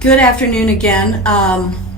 Good afternoon again.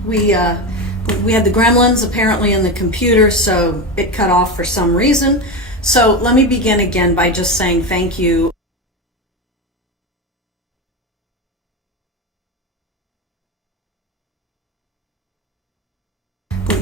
We had the gremlins apparently in the computer, so it cut off for some reason. So let me begin again by just saying thank you.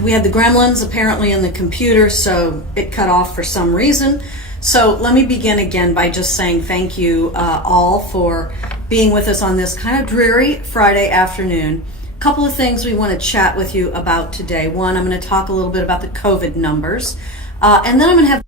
We had the gremlins apparently in the computer, so it cut off for some reason. So let me begin again by just saying thank you all for being with us on this kind of dreary Friday afternoon. A couple of things we want to chat with you about today. One, I'm going to talk a little bit about the COVID numbers, and then I'm going to have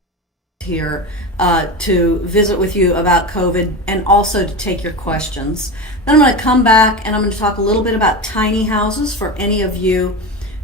here to visit with you about COVID and also to take your questions. Then I'm going to come back and I'm going to talk a little bit about tiny houses for any of you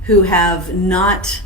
who have not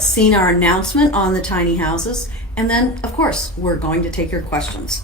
seen our announcement on the tiny houses. And then, of course, we're going to take your questions.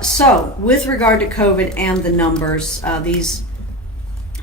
So, with regard to COVID and the numbers, these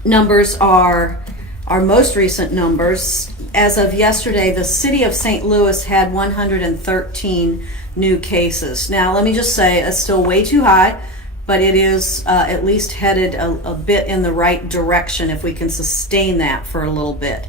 numbers are our most recent numbers. As of yesterday, the city of St. Louis had 113 new cases. Now, let me just say, it's still way too high, but it is at least headed a bit in the right direction if we can sustain that for a little bit.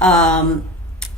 On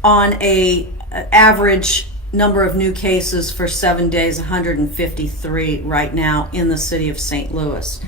a average number of new cases for 7 days, 153 right now in the city of St. Louis.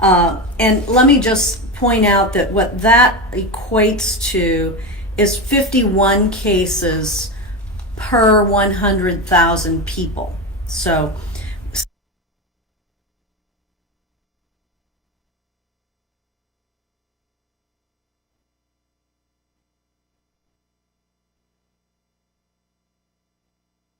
And let me just point out that what that equates to is 51 cases per 100,000 people. So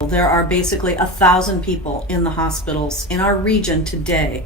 there are basically 1,000 people in the hospitals in our region today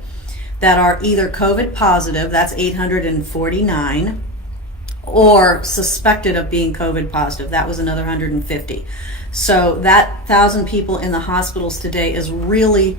that are either COVID positive, that's 849, or suspected of being COVID positive, that was another 150. So that 1,000 people in the hospitals today is really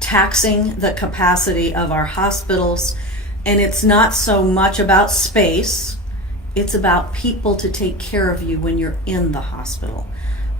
taxing the capacity of our hospitals. And it's not so much about space, it's about people to take care of you when you're in the hospital.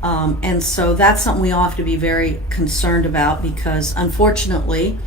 And so that's something we all have to be very concerned about, because unfortunately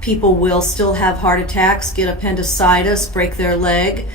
people will still have heart attacks, get appendicitis, break their leg,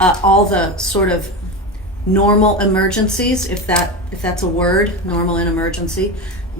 all the sort of normal emergencies, if that's a word, normal and emergency.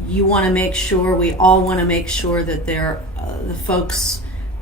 You want to make sure, we all want to make sure that the folks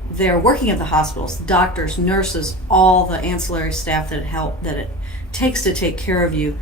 there working at the hospitals, doctors, nurses, all the ancillary staff that it takes to take care of you,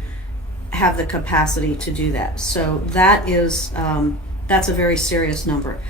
have the capacity to do that. So that is that's a very serious number.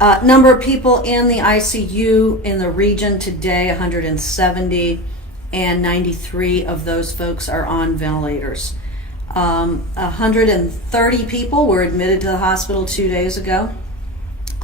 Number of people in the ICU in the region today, 170, and 93 of those folks are on ventilators. 130 people were admitted to the hospital 2 days ago,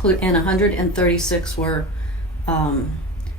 and 136 were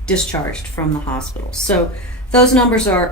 discharged from the hospital. So those numbers are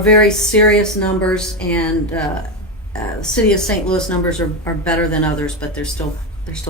very serious numbers, and the city of St. Louis numbers are better than others, but they're still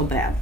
bad.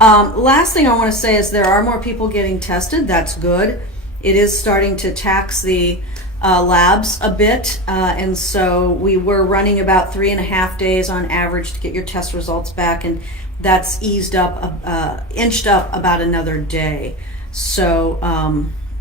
Last thing I want to say is there are more people getting tested. That's good. It is starting to tax the labs a bit, and so we were running about 3.5 days on average to get your test results back, and that's inched up about another day. So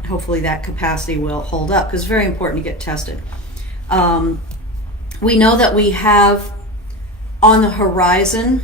hopefully that capacity will hold up, because it's very important to get tested. We know that we have on the horizon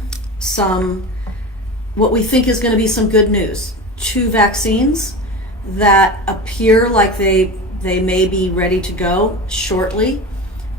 what we think is going to be some good news. 2 vaccines that appear like they may be ready to go shortly.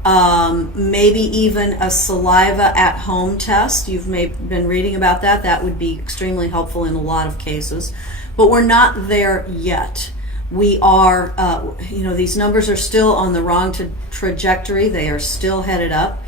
Maybe even a saliva at home test. You've been reading about that. That would be extremely helpful in a lot of cases. But we're not there yet. We are, these numbers are still on the wrong trajectory. They are still headed up.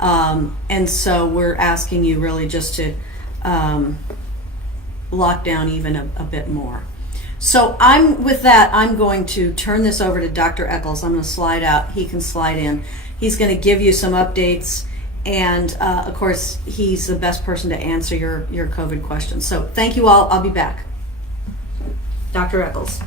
And so we're asking you really just to lock down even a bit more. So I'm going to turn this over to Dr. Eccles. I'm going to slide out. He can slide in. He's going to give you some updates. And of course, he's the best person to answer your COVID questions. So thank you all. I'll be back. Dr. Eccles.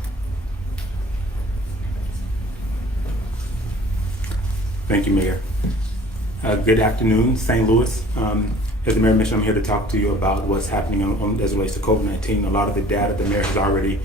Thank you, Mayor. Good afternoon, St. Louis. As the Mayor mentioned, I'm here to talk to you about what's happening as it relates to COVID-19. A lot of the data the Mayor has already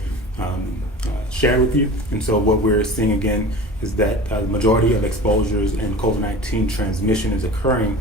shared with you. And so what we're seeing again is that the majority of exposures and COVID-19 transmission is occurring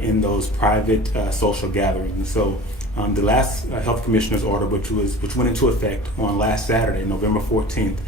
in those private social gatherings. And so the last Health Commissioner's order, which went into effect on last Saturday, November 14th,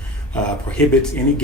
prohibits any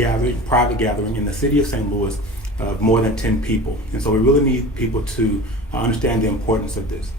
private gathering in the city of St. Louis of more than 10 people. And so we really need people to understand the importance of this.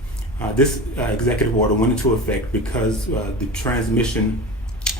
This executive order went into effect because the transmission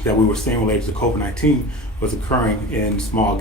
that we were seeing related to COVID-19 was occurring in small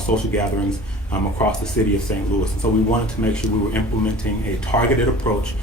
social gatherings across the city of St. Louis. And so we wanted to make sure we were implementing a targeted approach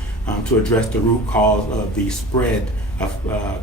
to address the root cause of the spread of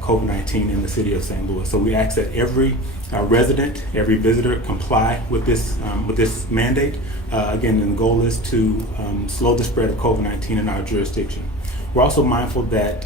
COVID-19 in the city of St. Louis. So we ask that every resident, every visitor comply with this mandate. Again, and the goal is to slow the spread of COVID-19 in our jurisdiction. We're also mindful that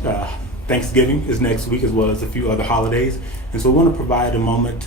Thanksgiving is next week, as well as a few other holidays, and so we want to provide a moment,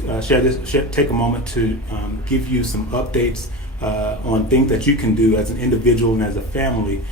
take a moment to give you some updates on things that you can do as an individual and as a family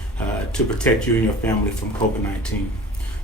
to protect you and your family from COVID-19.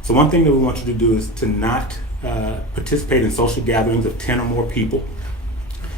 So one thing that we want you to do is to not participate in social gatherings of 10 or more people.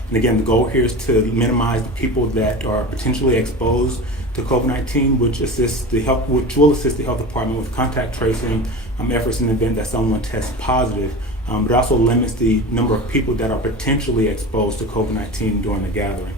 And again, the goal here is to minimize the people that are potentially exposed to COVID-19, which will assist the health department with contact tracing efforts in the event that someone tests positive, but also limits the number of people that are potentially exposed to COVID-19 during the gathering.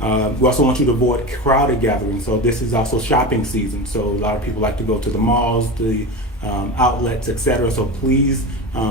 We also want you to avoid crowded gatherings. So this is also shopping season. So a lot of people like to go to the malls, the outlets, etc. So please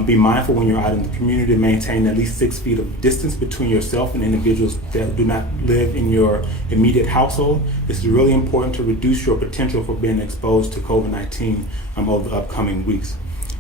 be mindful when you're out in the community to maintain at least 6 feet of distance between yourself and individuals that do not live in your immediate household. This is really important to reduce your potential for being exposed to COVID-19 over the upcoming weeks.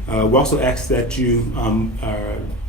We also ask that you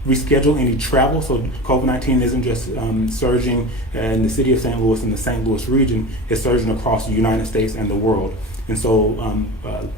reschedule any travel. So COVID-19 isn't just surging in the city of St. Louis and the St. Louis region, it's surging across the United States and the world. And so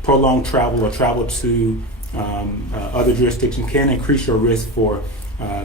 prolonged travel or travel to other jurisdictions can increase your risk for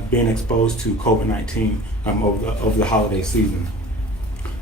being exposed to COVID-19 over the holiday season.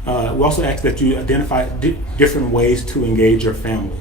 We also ask that you identify different ways to engage your family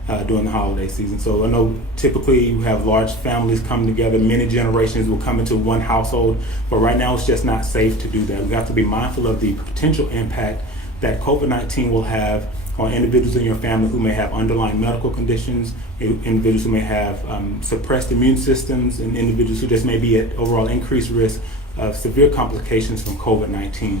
during the holiday season. So I know typically you have large families come together, many generations will come into one household, but right now it's just not safe to do that. We have to be mindful of the potential impact that COVID-19 will have on individuals in your family who may have underlying medical conditions, individuals who may have suppressed immune systems, and individuals who just may be at overall increased risk of severe complications from COVID-19.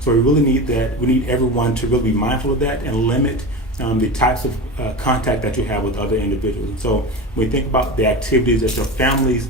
So we really need we need everyone to really be mindful of that and limit the types of contact that you have with other individuals. So when you think about the activities that your family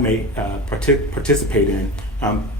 may participate in,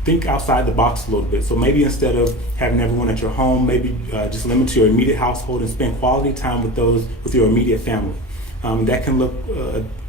think outside the box a little bit. So maybe instead of having everyone at your home, maybe just limit to your immediate household and spend quality time with your immediate family. That can look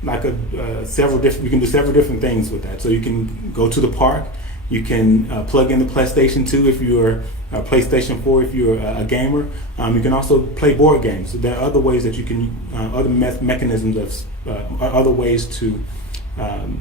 like you can do several different things with that. So you can go to the park. You can plug in the PlayStation 2 if you're PlayStation 4 if you're a gamer. You can also play board games. So there are other ways that you can, other mechanisms of other ways to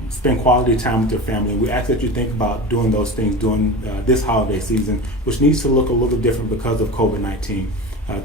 spend quality time with your family. We ask that you think about doing those things during this holiday season, which needs to look a little different because of COVID-19.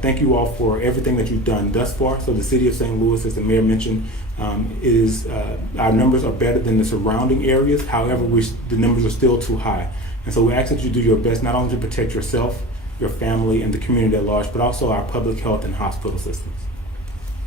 Thank you all for everything that you've done thus far. So the city of St. Louis, as the mayor mentioned, our numbers are better than the surrounding areas. However, the numbers are still too high. And so we ask that you do your best not only to protect yourself your family, and the community at large, but also our public health and hospital systems.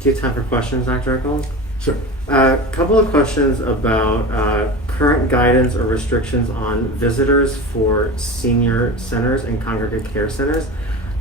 Do you have time for questions, Dr. Eccles? Sure. A couple of questions about current guidance or restrictions on visitors for senior centers and congregate care centers.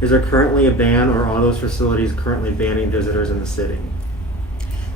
Is there currently a ban, or are those facilities currently banning visitors in the city?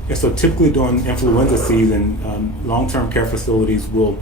Yeah, so typically during influenza season, long-term care facilities will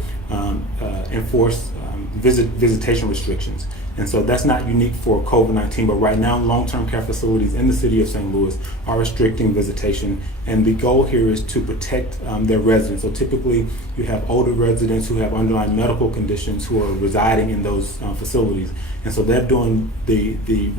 enforce visitation restrictions. And so that's not unique for COVID-19, but right now long-term care facilities in the city of St. Louis are restricting visitation. And the goal here is to protect their residents. So typically you have older residents who have underlying medical conditions who are residing in those facilities. And so they're doing the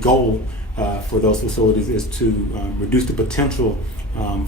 goal for those facilities is to reduce the potential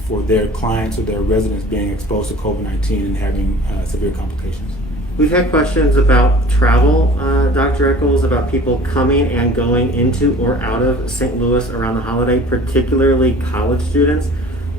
for their clients or their residents being exposed to COVID-19 and having severe complications. We've had questions about travel, Dr. Eccles, about people coming and going into or out of St. Louis around the holiday, particularly college students.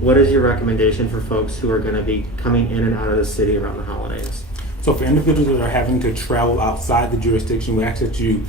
What is your recommendation for folks who are going to be coming in and out of the city around the holidays? So for individuals that are having to travel outside the jurisdiction, we ask that you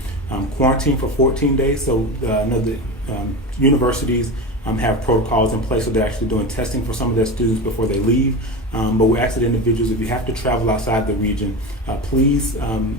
quarantine for 14 days. So I know that universities have protocols in place, so they're actually doing testing for some of their students before they leave. But we ask that individuals, if you have to travel outside the region, please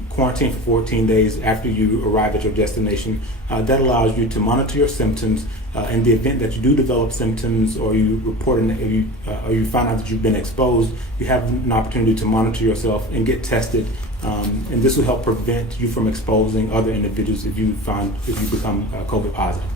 quarantine for 14 days after you arrive at your destination. That allows you to monitor your symptoms. In the event that you do develop symptoms, or you report or you find out that you've been exposed, you have an opportunity to monitor yourself and get tested. And this will help prevent you from exposing other individuals if you become COVID positive.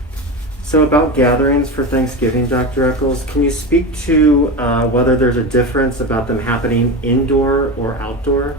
So about gatherings for Thanksgiving, Dr. Eccles, can you speak to whether there's a difference about them happening indoor or outdoor?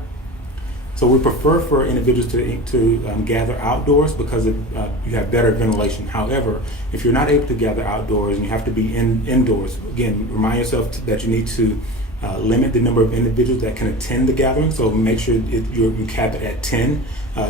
So we prefer for individuals to gather outdoors because you have better ventilation. However, if you're not able to gather outdoors and you have to be indoors, again, remind yourself that you need to limit the number of individuals that can attend the gathering. So make sure you cap it at 10.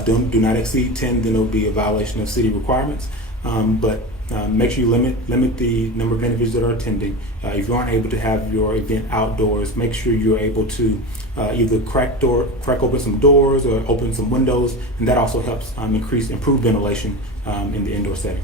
Do not exceed 10, then it'll be a violation of city requirements. But make sure you limit the number of individuals that are attending. If you aren't able to have your event outdoors, make sure you're able to either crack open some doors or open some windows, and that also helps improve ventilation in the indoor setting.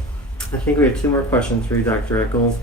I think we have two more questions for you, Dr. Eccles.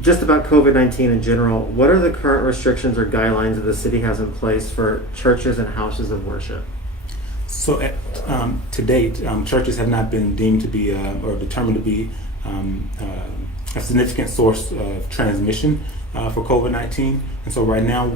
Just about COVID-19 in general, what are the current restrictions or guidelines that the city has in place for churches and houses of worship? So to date, churches have not been deemed to be or determined to be a significant source of transmission for COVID-19. And so right now,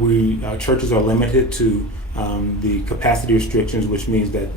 churches are limited to the capacity restrictions, which means that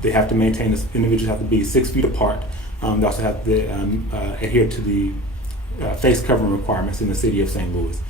they have to maintain. Individuals have to be 6 feet apart. They also have to adhere to the face covering requirements in the city of St. Louis.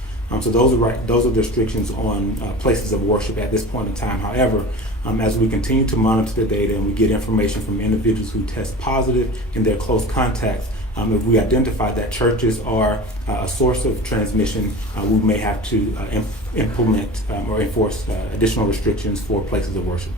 So those are the restrictions on places of worship at this point in time. However, as we continue to monitor the data and we get information from individuals who test positive in their close contacts, if we identify that churches are a source of transmission, we may have to implement or enforce additional restrictions for places of worship.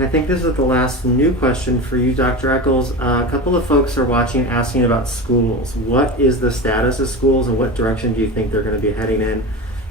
I think this is the last new question for you, Dr. Eccles. A couple of folks are watching asking about schools. What is the status of schools, and what direction do you think they're going to be heading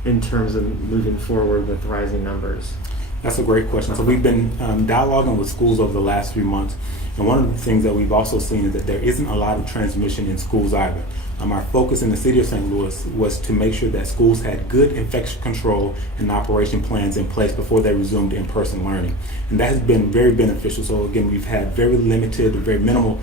in terms of moving forward with rising numbers? That's a great question. So we've been dialoguing with schools over the last few months, and one of the things that we've also seen is that there isn't a lot of transmission in schools either. Our focus in the city of St. Louis was to make sure that schools had good infection control and operation plans in place before they resumed in-person learning. And that has been very beneficial. So again, we've had very limited or very minimal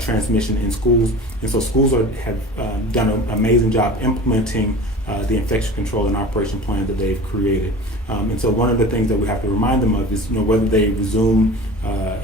transmission in schools. And so schools have done an amazing job implementing the infection control and operation plan that they've created. And so one of the things that we have to remind them of is whether they resume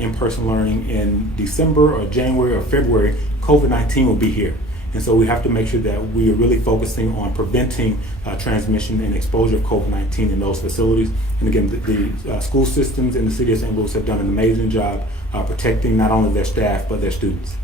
in-person learning in December or January or February, COVID-19 will be here. And so we have to make sure that we are really focusing on preventing transmission and exposure of COVID-19 in those facilities. And again, the school systems in the city of St. Louis have done an amazing job protecting not only their staff, but their students.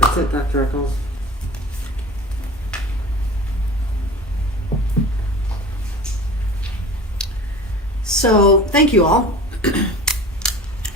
That's it, Dr. Eccles. So thank you all. Do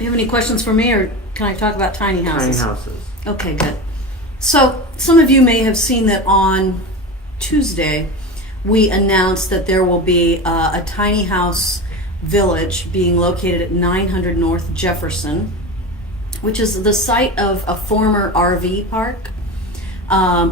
you have any questions for me, or can I talk about tiny houses? Tiny houses. Okay, good. So some of you may have seen that on Tuesday we announced that there will be a tiny house village being located at 900 North Jefferson, which is the site of a former RV park,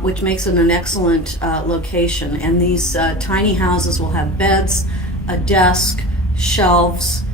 which makes it an excellent location. And these tiny houses will have beds, a desk, shelves,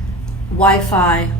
Wi-Fi,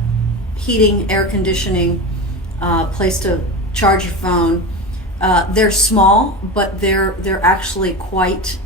heating, air conditioning, place to charge your phone. They're small, but they're actually quite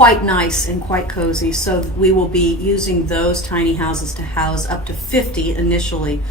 nice and quite cozy. So we will be using those tiny houses to house up to 50 initially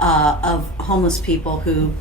of homeless people who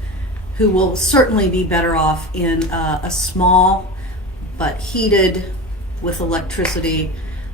will certainly be better off in a small but heated, with electricity,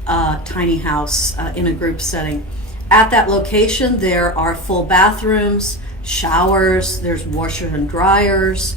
tiny house in a group setting. At that location, there are full bathrooms, showers, there's washer and dryers,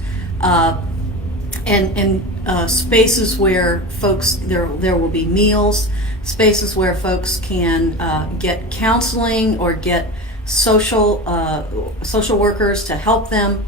and spaces where folks, there will be meals, spaces where folks can get counseling or get social workers to help them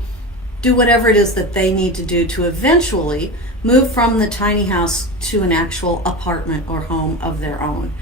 do whatever it is that they need to do to eventually move from the tiny house to an actual apartment or home of their own.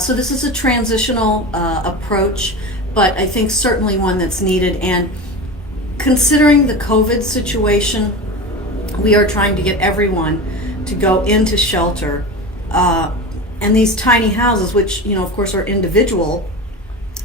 So this is a transitional approach, but I think certainly one that's needed. And considering the COVID situation, we are trying to get everyone to go into shelter. And these tiny houses, which, of course are individual,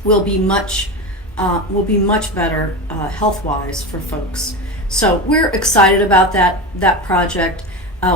will be much better health-wise for folks. So we're excited about that project.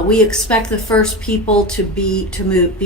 We expect the first people to be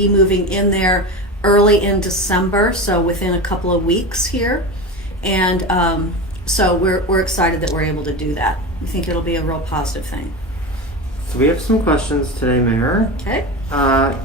moving in there early in December, so within a couple of weeks here, and so we're excited that we're able to do that. We think it'll be a real positive thing. So we have some questions today, Mayor. Okay.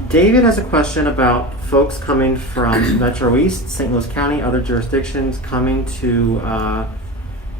David has a question about folks coming from Metro East, St. Louis County, other jurisdictions, coming to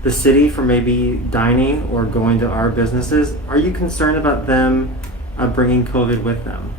the city for maybe dining or going to our businesses. Are you concerned about them bringing COVID with them?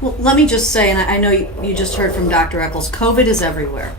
Well, let me just say, and I know you just heard from Dr. Eccles, COVID is everywhere.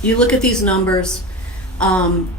You look at these numbers, and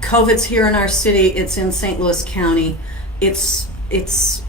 COVID's here in our city. It's in St. Louis County. It's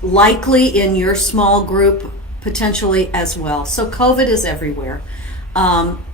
likely in your small group potentially as well. So COVID is everywhere.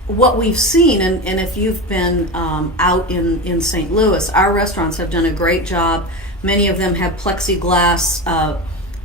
What we've seen, and if you've been out in St. Louis, our restaurants have done a great job. Many of them have plexiglass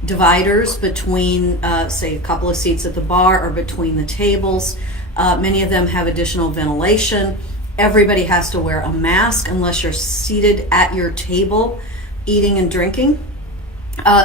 dividers between, say, a couple of seats at the bar or between the tables. Many of them have additional ventilation. Everybody has to wear a mask unless you're seated at your table eating and drinking.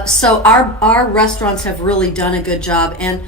So our restaurants have really done a good job, and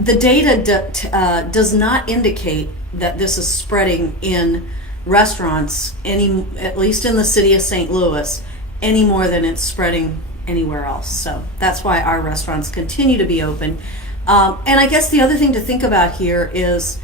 the data does not indicate that this is spreading in restaurants, at least in the city of St. Louis, any more than it's spreading anywhere else. So that's why our restaurants continue to be open. And I guess the other thing to think about here is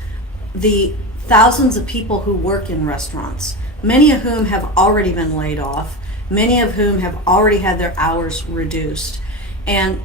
the thousands of people who work in restaurants, many of whom have already been laid off, many of whom have already had their hours reduced. And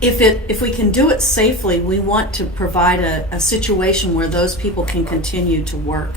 if we can do it safely, we want to provide a situation where those people can continue to work,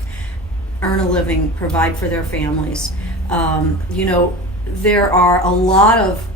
earn a living, provide for their families. There are a lot of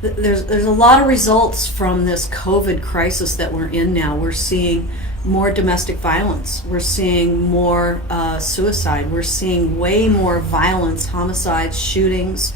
there's a lot of results from this COVID crisis that we're in now. We're seeing more domestic violence. We're seeing more suicide. We're seeing way more violence, homicides, shootings,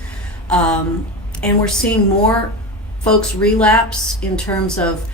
and we're seeing more folks relapse in terms of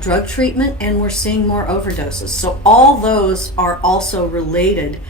drug treatment, and we're seeing more overdoses. So all those are also related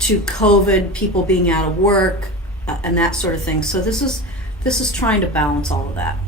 to COVID, people being out of work, and that sort of thing. So this is trying to balance all of that.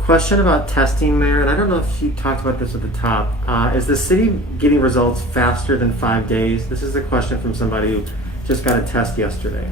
Question about testing, Mayor, and I don't know if you talked about this at the top. Is the city getting results faster than 5 days? This is a question from somebody who just got a test yesterday.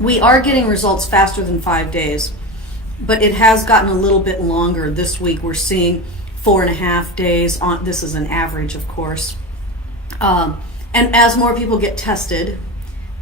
We are getting results faster than 5 days, but it has gotten a little bit longer. This week we're seeing 4.5 days. This is an average, of course. And as more people get tested,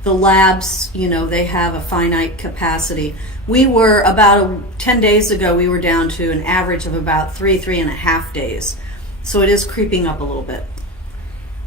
the labs, they have a finite capacity. We were about 10 days ago, we were down to an average of about 3.5 days. So it is creeping up a little bit.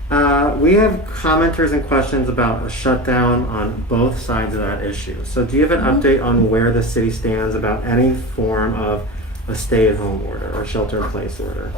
We have commenters and questions about a shutdown on both sides of that issue. So do you have an update on where the city stands about any form of a stay-at-home order or shelter-in-place order?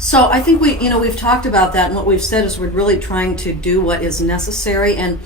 So I think we've talked about that, and what we've said is we're really trying to do what is necessary. And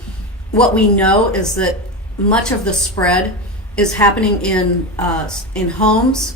what we know is that much of the spread is happening in homes,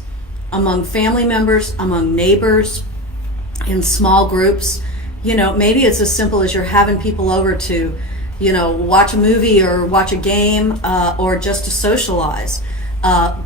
among family members, among neighbors, in small groups. Maybe it's as simple as you're having people over to, watch a movie or watch a game, or just to socialize.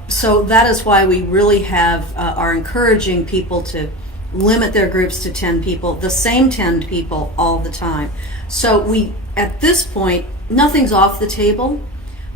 So that is why we really are encouraging people to limit their groups to 10 people, the same 10 people all the time. So at this point, nothing's off the table.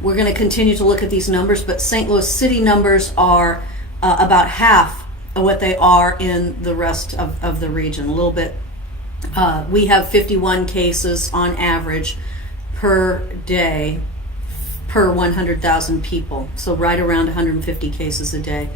We're going to continue to look at these numbers, but St. Louis City numbers are about half of what they are in the rest of the region, a little bit. We have 51 cases on average per day per 100,000 people, so right around 150 cases a day.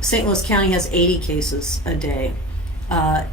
St. Louis County has 80 cases a day per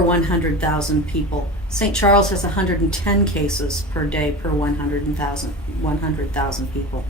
100,000 people. St. Charles has 110 cases per day per 100,000 people.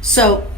So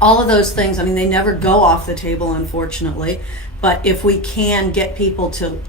all of those things, they never go off the table, unfortunately, but if we can get people to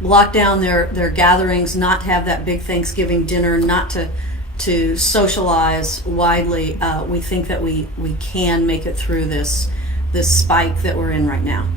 lock down their gatherings, not have that big Thanksgiving dinner, not to socialize widely, we think that we can make it through this spike that we're in right now.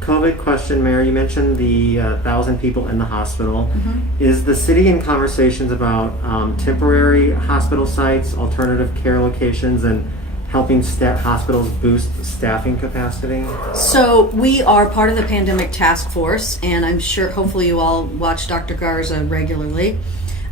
COVID question, Mayor. You mentioned the 1,000 people in the hospital. Mm-hmm. Is the city in conversations about temporary hospital sites, alternative care locations, and helping hospitals boost staffing capacity? So we are part of the pandemic task force, and I'm sure, hopefully you all watch Dr. Garza regularly.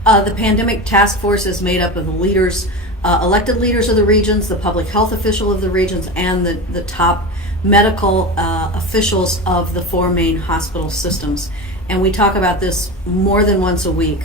The pandemic task force is made up of the leaders, elected leaders of the regions, the public health official of the regions, and the top medical officials of the 4 main hospital systems. And we talk about this more than once a week.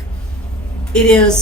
You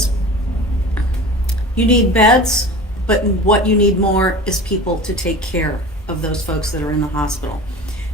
need beds, but what you need more is people to take care of those folks that are in the hospital.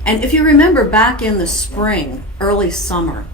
And if you remember back in the spring, early summer,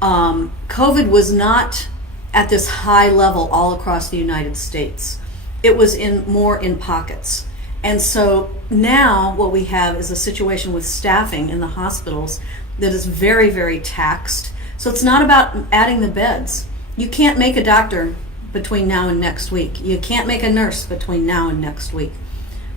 COVID was not at this high level all across the United States. It was more in pockets. And so now what we have is a situation with staffing in the hospitals that is very, very taxed. So it's not about adding the beds. You can't make a doctor between now and next week. You can't make a nurse between now and next week.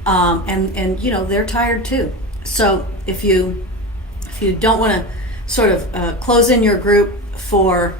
And they're tired too. So if you don't want to sort of close in your group for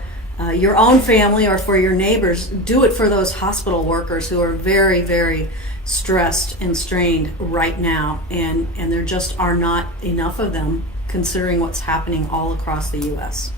your own family or for your neighbors, do it for those hospital workers who are very, very stressed and strained right now, and there just are not enough of them considering what's happening all across the U.S.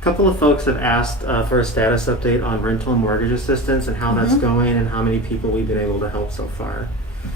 A couple of folks have asked for a status update on rental and mortgage assistance and how that's going and how many people we've been able to help so far.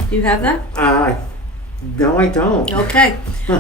Do you have that? No, I don't. Okay.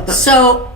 So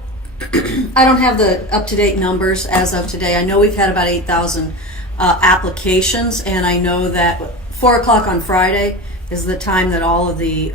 I don't have the up-to-date numbers as of today. I know we've had about 8,000 applications, and I know that 4 o'clock on Friday is the time that all of the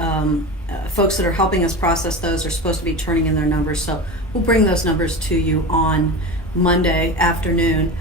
folks that are helping us process those are supposed to be turning in their numbers. So we'll bring those numbers to you on Monday afternoon.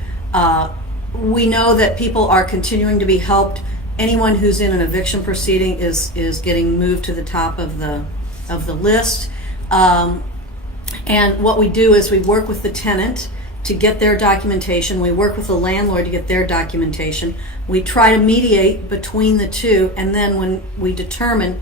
We know that people are continuing to be helped. Anyone who's in an eviction proceeding is getting moved to the top of the list. And what we do is we work with the tenant to get their documentation. We work with the landlord to get their documentation. We try to mediate between the two, and then when we determine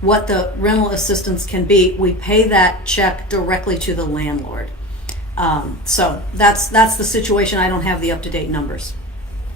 what the rental assistance can be, we pay that check directly to the landlord. So that's the situation. I don't have the up-to-date numbers.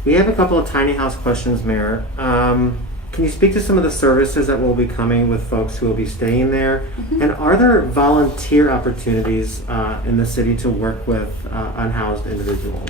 We have a couple of tiny house questions, Mayor. Can you speak to some of the services that will be coming with folks who will be staying there? Mm-hmm. And are there volunteer opportunities in the city to work with unhoused individuals?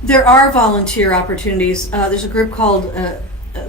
There are volunteer opportunities. There's a group called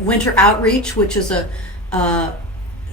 Winter Outreach, which is a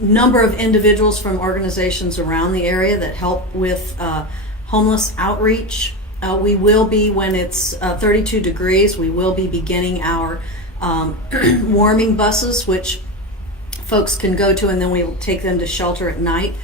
number of individuals from organizations around the area that help with homeless outreach. We will be, when it's 32 degrees, we will be beginning our warming buses, which folks can go to, and then we'll take them to shelter at night.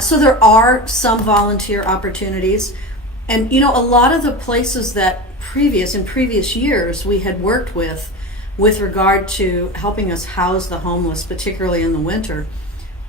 So there are some volunteer opportunities. And a lot of the places that in previous years we had worked with regard to helping us house the homeless, particularly in the winter,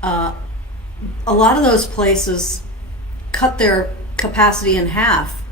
a lot of those places cut their capacity in half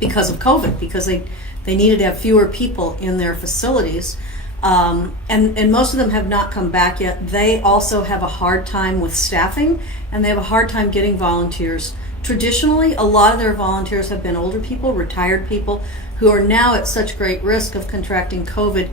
because of COVID, because they needed to have fewer people in their facilities. And most of them have not come back yet. They also have a hard time with staffing, and they have a hard time getting volunteers. Traditionally, a lot of their volunteers have been older people, retired people, who are now at such great risk of contracting COVID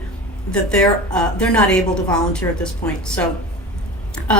that they're not able to volunteer at this point. So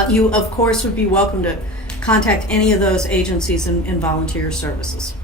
you, of course, would be welcome to contact any of those agencies and volunteer services.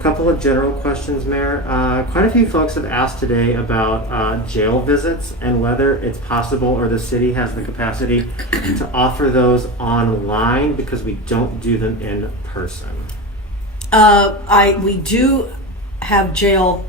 Couple of general questions, Mayor. Quite a few folks have asked today about jail visits and whether it's possible or the city has the capacity to offer those online because we don't do them in person. We do have jail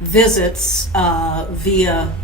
visits via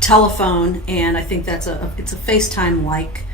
telephone, and I think it's a FaceTime-like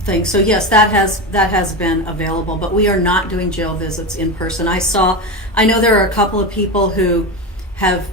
thing. So yes, that has been available, but we are not doing jail visits in person. I know there are a couple of people who have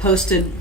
posted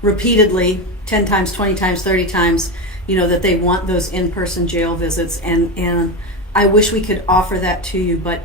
repeatedly 10 times, 20 times, 30 times, that they want those in-person jail visits, and I wish we could offer that to you, but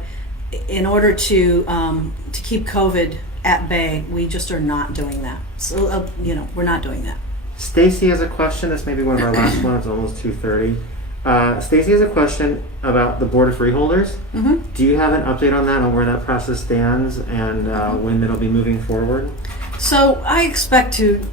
in order to keep COVID at bay, we just are not doing that. So we're not doing that. Stacy has a question. This may be one of our last ones. It's almost 2:30. Stacy has a question about the Board of Freeholders. Mm-hmm. Do you have an update on that, on where that process stands, and when it'll be moving forward? So I expect to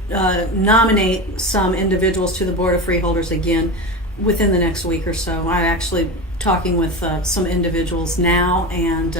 nominate some individuals to the Board of Freeholders again within the next week or so. I'm actually talking with some individuals now, and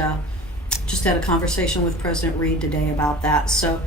just had a conversation with President Reed today about that. So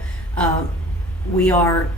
we are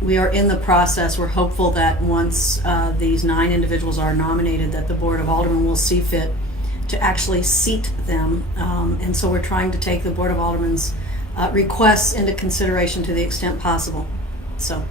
in the process. We're hopeful that once these 9 individuals are nominated, that the Board of Aldermen will see fit to actually seat them. And so we're trying to take the Board of Aldermen's requests into consideration to the extent possible. So.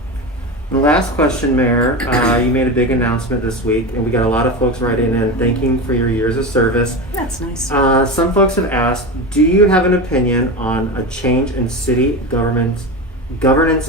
The last question, Mayor. You made a big announcement this week, and we got a lot of folks writing in thanking for your years of service. That's nice. Some folks have asked, do you have an opinion on a change in city governance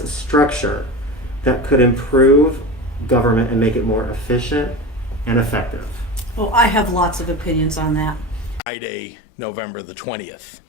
structure that could improve government and make it more efficient and effective? Well, I have lots of opinions on that. Friday, November the 20th.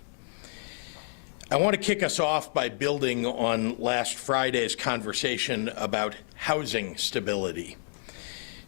I want to kick us off by building on last Friday's conversation about housing stability.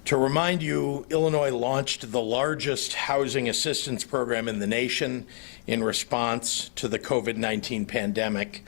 To remind you, Illinois launched the largest housing assistance program in the nation in response to the COVID-19 pandemic,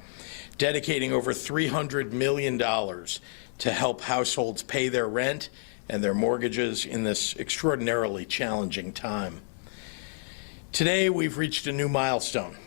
dedicating over $300 million to help households pay their rent and their mortgages in this extraordinarily challenging time. Today, we've reached a new milestone.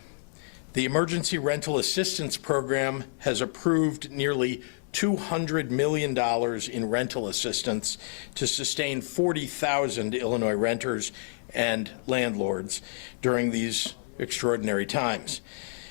The Emergency Rental Assistance Program has approved nearly $200 million in rental assistance to sustain 40,000 Illinois renters and landlords during these extraordinary times.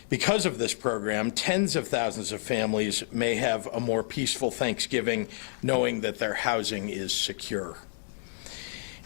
Because of this program, tens of thousands of families may have a more peaceful Thanksgiving knowing that their housing is secure.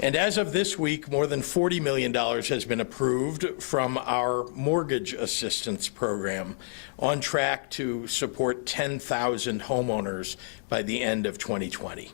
And as of this week, more than $40 million has been approved from our mortgage assistance program, on track to support 10,000 homeowners by the end of 2020.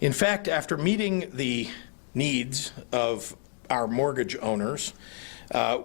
In fact, after meeting the needs of our mortgage owners,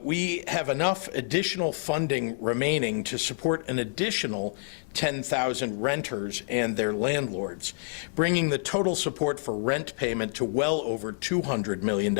we have enough additional funding remaining to support an additional 10,000 renters and their landlords, bringing the total support for rent payment to well over $200 million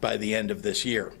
by the end of this year.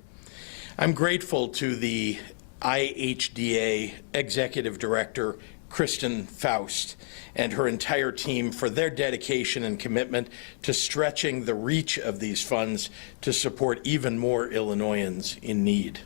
I'm grateful to the IHDA Executive Director, Kristen Faust, and her entire team for their dedication and commitment to stretching the reach of these funds to support even more Illinoisans in need.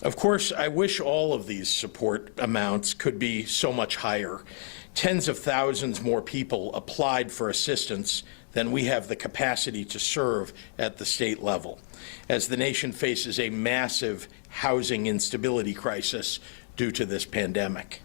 Of course, I wish all of these support amounts could be so much higher. Tens of thousands more people applied for assistance than we have the capacity to serve at the state level, as the nation faces a massive housing instability crisis due to this pandemic.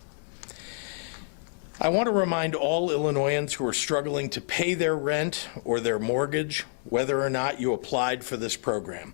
I want to remind all Illinoisans who are struggling to pay their rent or their mortgage, whether or not you applied for this program.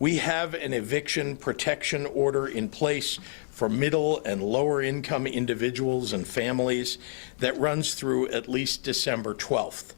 We have an eviction protection order in place for middle and lower income individuals and families that runs through at least December 12th.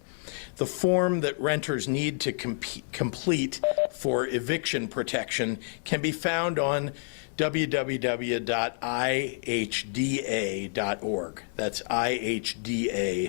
The form that renters need to complete for eviction protection can be found on www.ihda.org. That's ihda.org.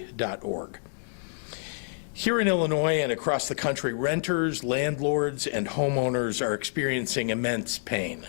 Here in Illinois and across the country, renters, landlords, and homeowners are experiencing immense pain.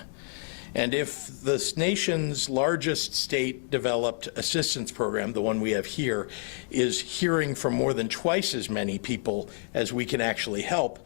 And if the nation's largest state-developed assistance program, the one we have here, is hearing from more than twice as many people as we can actually help,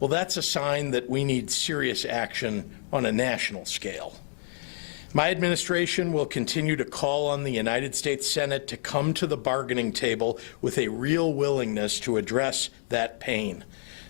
well, that's a sign that we need serious action on a national scale. My administration will continue to call on the United States Senate to come to the bargaining table with a real willingness to address that pain.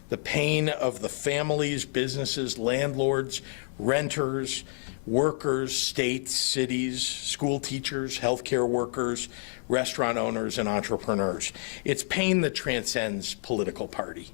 The pain of the families, businesses, landlords, renters, workers, states, cities, school teachers, healthcare workers, restaurant owners, and entrepreneurs. It's pain that transcends political party.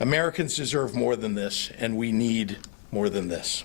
Americans deserve more than this, and we need more than this.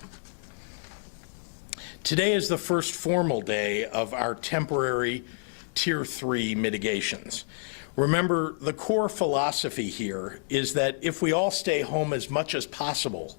Today is the first formal day of our temporary Tier 3 mitigations. Remember, the core philosophy here is that if we all stay home as much as possible,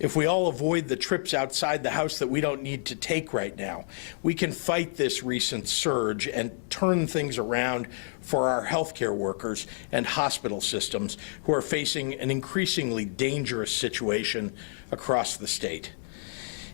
if we all avoid the trips outside the house that we don't need to take right now, we can fight this recent surge and turn things around for our healthcare workers and hospital systems who are facing an increasingly dangerous situation across the state.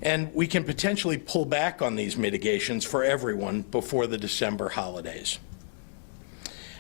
And we can potentially pull back on these mitigations for everyone before the December holidays.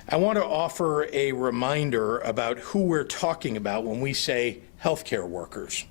I want to offer a reminder about who we're talking about when we say healthcare workers.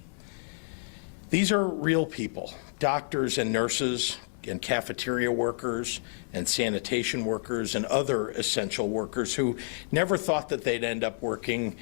These are real people, doctors and nurses and cafeteria workers and sanitation workers and other essential workers who never thought that they'd end up working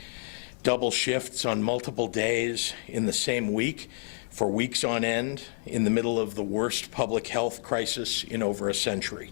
double shifts on multiple days in the same week for weeks on end in the middle of the worst public health crisis in over a century.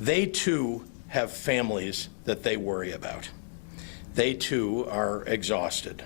They too have families that they worry about. They too are exhausted.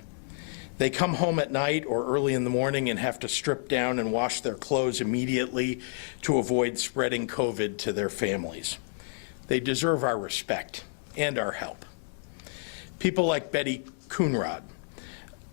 They come home at night or early in the morning and have to strip down and wash their clothes immediately to avoid spreading COVID to their families. They deserve our respect and our help. People like Betty Coonrod,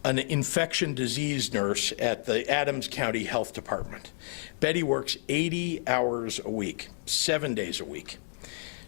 an infection disease nurse at the Adams County Health Department. Betty works 80 hours a week, 7 days a week.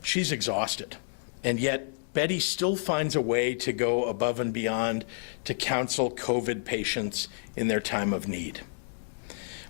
She's exhausted, and yet Betty still finds a way to go above and beyond to counsel COVID patients in their time of need.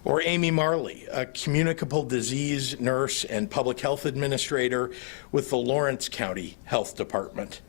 Or Amy Marley, a communicable disease nurse and public health administrator with the Lawrence County Health Department.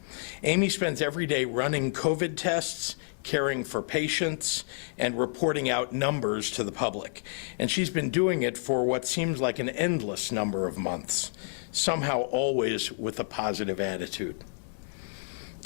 Amy spends every day running COVID tests, caring for patients, and reporting out numbers to the public. And she's been doing it for what seems like an endless number of months, somehow always with a positive attitude.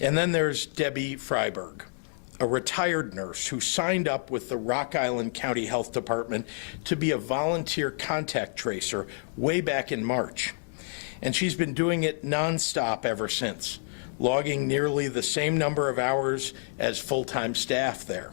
And then there's Debbie Freiberg, a retired nurse who signed up with the Rock Island County Health Department to be a volunteer contact tracer way back in March. And she's been doing it nonstop ever since, logging nearly the same number of hours as full-time staff there.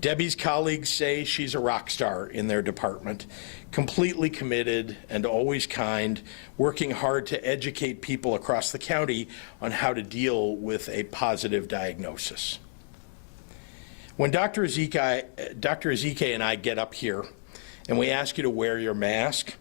Debbie's colleagues say she's a rock star in their department, completely committed and always kind, working hard to educate people across the county on how to deal with a positive diagnosis. When Dr. Ezike and I get up here and we ask you to wear your mask,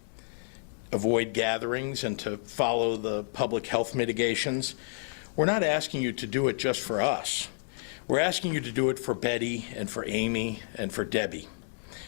avoid gatherings, and to follow the public health mitigations, we're not asking you to do it just for us. We're asking you to do it for Betty and for Amy and for Debbie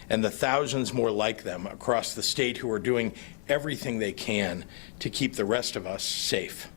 and the thousands more like them across the state who are doing everything they can to keep the rest of us safe.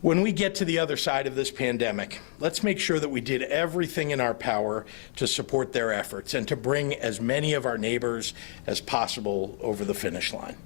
When we get to the other side of this pandemic, let's make sure that we did everything in our power to support their efforts and to bring as many of our neighbors as possible over the finish line.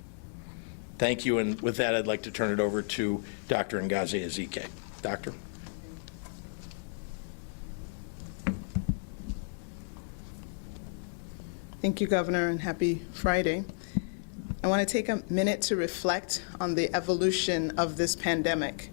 Thank you, and with that, I'd like to turn it over to Dr. Ngozi Ezike. Doctor. Thank you, Governor, and happy Friday. I want to take a minute to reflect on the evolution of this pandemic,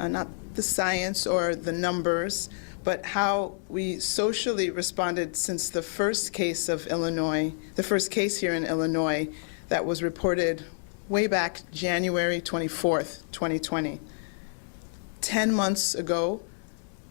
not the science or the numbers, but how we socially responded since the first case of Illinois, the first case here in Illinois that was reported way back January 24th, 2020. 10 months ago,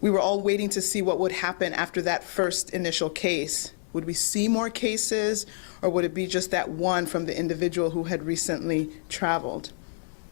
We were all waiting to see what would happen after that first initial case. Would we see more cases, or would it be just that one from the individual who had recently traveled?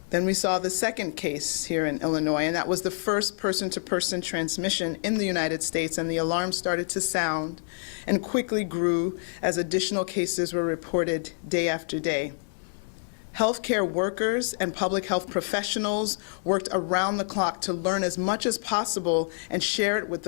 Then we saw the second case here in Illinois, and that was the first person-to-person transmission in the United States, and the alarm started to sound and quickly grew as additional cases were reported day after day. Healthcare workers and public health professionals worked around the clock to learn as much as possible and share it with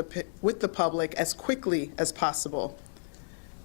the public as quickly as possible.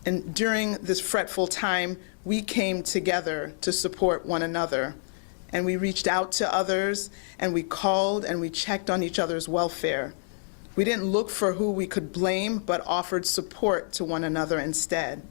And during this fretful time, we came together to support one another. And we reached out to others, and we called and we checked on each other's welfare. We didn't look for who we could blame, but offered support to one another instead.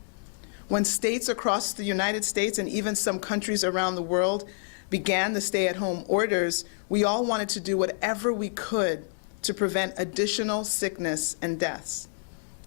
When states across the United States and even some countries around the world began the stay-at-home orders, we all wanted to do whatever we could to prevent additional sickness and deaths.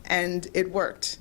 And it worked.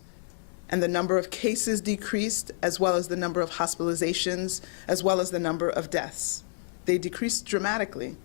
And the number of cases decreased, as well as the number of hospitalizations, as well as the number of deaths. They decreased dramatically.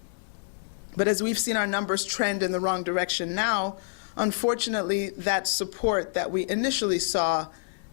But as we've seen our numbers trend in the wrong direction now, unfortunately, that support that we initially saw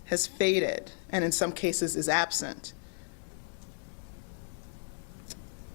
has faded, and in some cases is absent.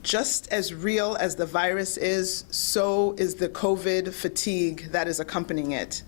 Just as real as the virus is, so is the COVID fatigue that is accompanying it.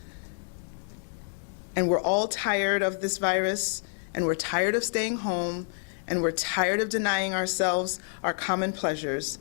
And we're all tired of this virus, and we're tired of staying home, and we're tired of denying ourselves our common pleasures.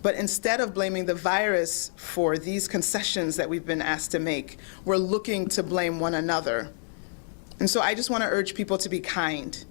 But instead of blaming the virus for these concessions that we've been asked to make, we're looking to blame one another. And so I just want to urge people to be kind.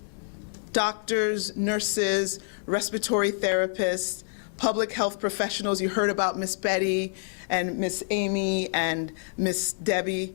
Doctors, nurses, respiratory therapists, public health professionals, you heard about Miss Betty and Miss Amy and Miss Debbie.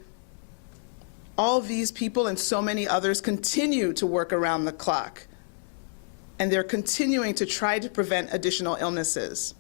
All these people and so many others continue to work around the clock, and they're continuing to try to prevent additional illnesses.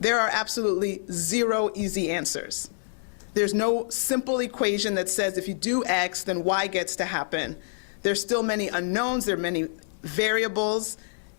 There are absolutely zero easy answers. There's no simple equation that says if you do X, then Y gets to happen. There's still many unknowns, there are many variables,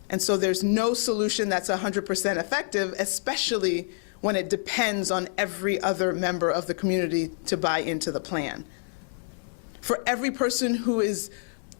and so there's no solution that's 100% effective, especially when it depends on every other member of the community to buy into the plan. For every person who is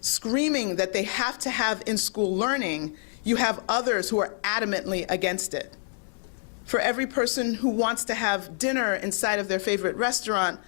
screaming that they have to have in-school learning, you have others who are adamantly against it. For every person who wants to have dinner inside of their favorite restaurant,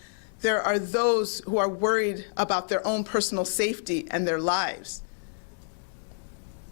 there are those who are worried about their own personal safety and their lives.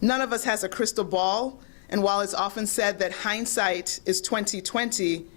None of us has a crystal ball, and while it's often said that hindsight is 20/20,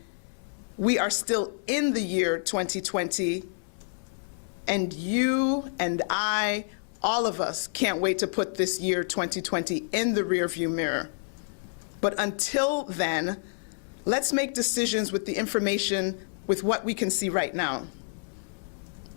we are still in the year 2020, and you and I, all of us, can't wait to put this year 2020 in the rearview mirror. But until then, let's make decisions with the information, with what we can see right now.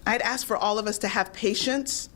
I'd ask for all of us to have patience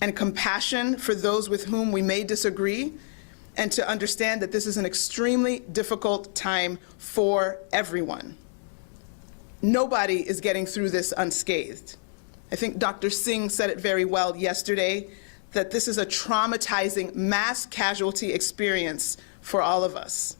and compassion for those with whom we may disagree, and to understand that this is an extremely difficult time for everyone. Nobody is getting through this unscathed. I think Dr. Singh said it very well yesterday, that this is a traumatizing mass casualty experience for all of us.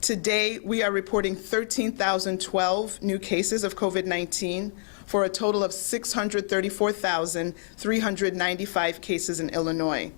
Today, we are reporting 13,012 new cases of COVID-19 for a total of 634,395 cases in Illinois.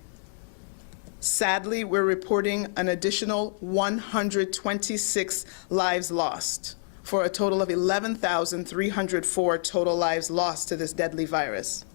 Sadly, we're reporting an additional 126 lives lost for a total of 11,304 total lives lost to this deadly virus.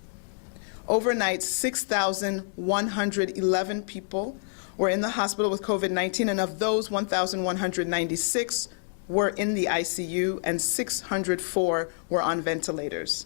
Overnight, 6,111 people were in the hospital with COVID-19, and of those, 1,196 were in the ICU and 604 were on ventilators.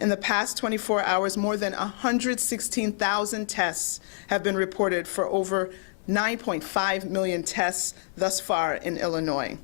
In the past 24 hours, more than 116,000 tests have been reported for over 9.5 million tests thus far in Illinois.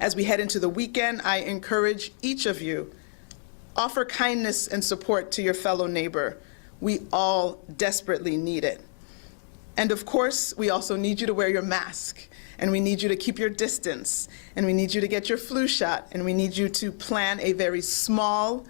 As we head into the weekend, I encourage each of you, offer kindness and support to your fellow neighbor. We all desperately need it. And of course, we also need you to wear your mask, and we need you to keep your distance, and we need you to get your flu shot, and we need you to plan a very small,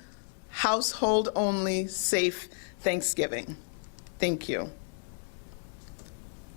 household-only, safe Thanksgiving. Thank you.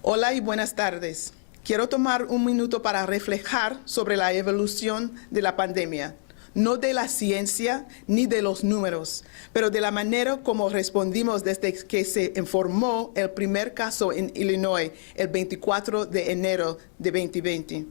Hola y buenas tardes. quiero tomar un minuto para reflejar sobre la evolución de la pandemia, no de la ciencia ni de los números, pero de la manera como respondimos desde que se informó el primer caso en Illinois el 24 de enero de 2020.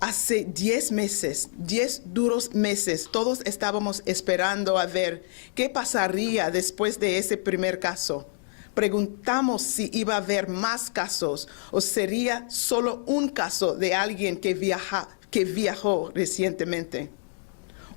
Hace 10 meses, 10 duros meses, todos estábamos esperando a ver qué pasaría después de ese primer caso. Preguntamos si iba a haber más casos o sería solo un caso de alguien que viajó recientemente.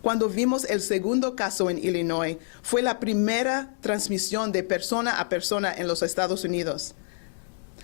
Cuando vimos el segundo caso en Illinois, fue la primera transmisión de persona a persona en los Estados Unidos.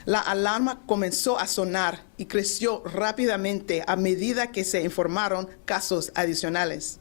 La alarma comenzó a sonar y creció rápidamente a medida que se informaron casos adicionales.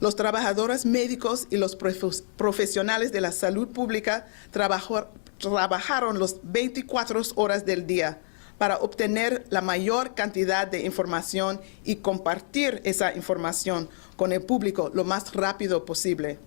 Los trabajadores médicos y los profesionales de la salud pública trabajaron las 24 horas del día para obtener la mayor cantidad de información y compartir esa información con el público lo más rápido posible.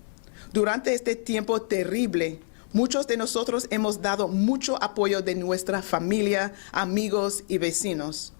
Durante este tiempo terrible, muchos de nosotros hemos dado mucho apoyo de nuestra familia, amigos y vecinos.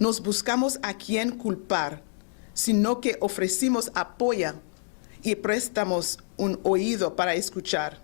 Nos buscamos a quién culpar, sino que ofrecimos apoyo y prestamos un oído para escuchar.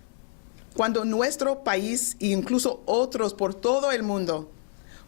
Cuando nuestro país e incluso otros por todo el mundo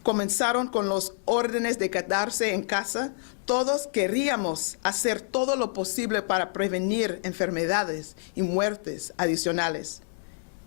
comenzaron con los órdenes de quedarse en casa, todos queríamos hacer todo lo posible para prevenir enfermedades y muertes adicionales.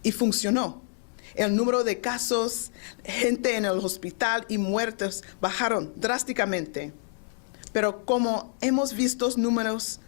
Y funcionó. El número de casos, gente en el hospital y muertes bajaron drásticamente. Pero como hemos visto números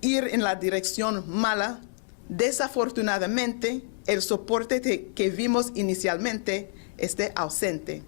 ir en la dirección mala, desafortunadamente el soporte que vimos inicialmente está ausente.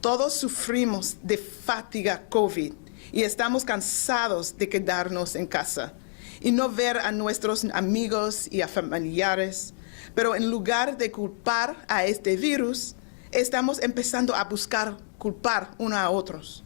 Todos sufrimos de fatiga COVID y estamos cansados de quedarnos en casa y no ver a nuestros amigos y a familiares. Pero en lugar de culpar a este virus, estamos empezando a buscar culpar unos a otros.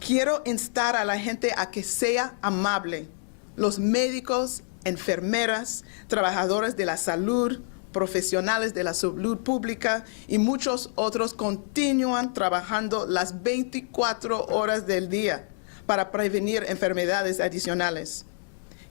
Quiero instar a la gente a que sea amable. Los médicos, enfermeras, trabajadores de la salud, profesionales de la salud pública y muchos otros continúan trabajando las 24 horas del día para prevenir enfermedades adicionales.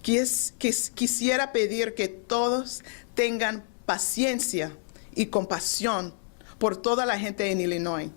Quisiera pedir que todos tengan paciencia y compasión por toda la gente en Illinois.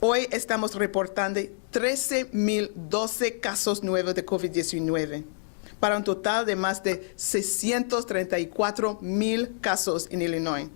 Hoy estamos reportando 13,012 casos nuevos de COVID-19, para un total de más de 634,000 casos en Illinois.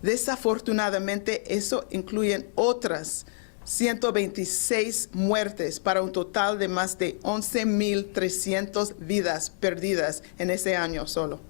Desafortunadamente, eso incluye otras 126 muertes, para un total de más de 11,300 vidas perdidas en ese año solo.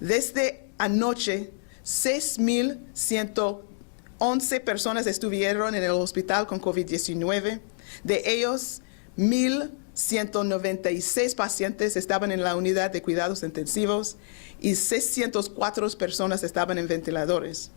Desde anoche, 6,111 personas estuvieron en el hospital con COVID-19. De ellos, 1,196 pacientes estaban en la unidad de cuidados intensivos y 604 personas estaban en ventiladores.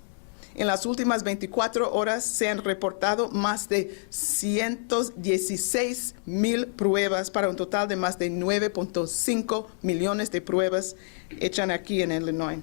En las últimas 24 horas se han reportado más de 116,000 pruebas, para un total de más de 9.5 millones de pruebas hechas aquí en Illinois.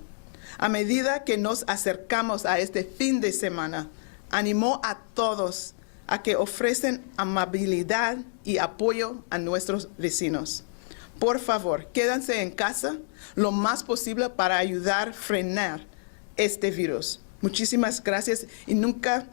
A medida que nos acercamos a este fin de semana, animó a todos a que ofrecen amabilidad y apoyo a nuestros vecinos. Por favor, quédense en casa lo más posible para ayudar a frenar este virus. Muchísimas gracias y nunca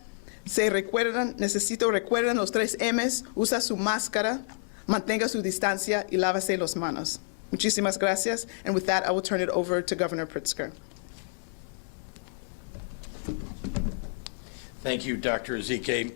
recuerden los 3 M's, usa su máscara, mantenga su distancia y lávese las manos. Muchísimas gracias. And with that, I will turn it over to Governor Pritzker. Thank you, Dr. Ezike.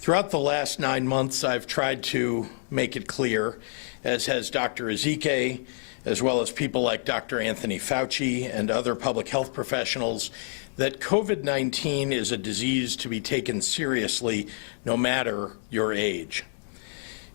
Throughout the last 9 months, I've tried to make it clear, as has Dr. Ezike, as well as people like Dr. Anthony Fauci and other public health professionals, that COVID-19 is a disease to be taken seriously no matter your age.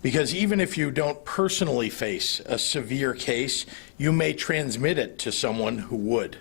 Because even if you don't personally face a severe case, you may transmit it to someone who would.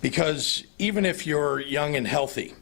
Because even if you're young and healthy,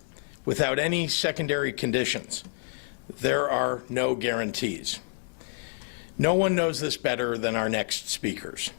without any secondary conditions, there are no guarantees. No one knows this better than our next speakers.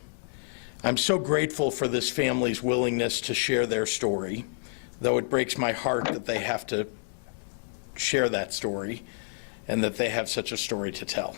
I'm so grateful for this family's willingness to share their story, though it breaks my heart that they have to share that story and that they have such a story to tell.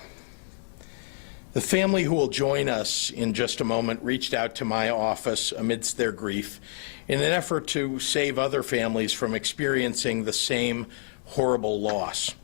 The family who will join us in just a moment reached out to my office amidst their grief in an effort to save other families from experiencing the same horrible loss,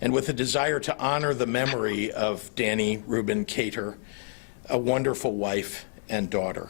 and with a desire to honor the memory of Danny Rubin Cater, a wonderful wife and daughter.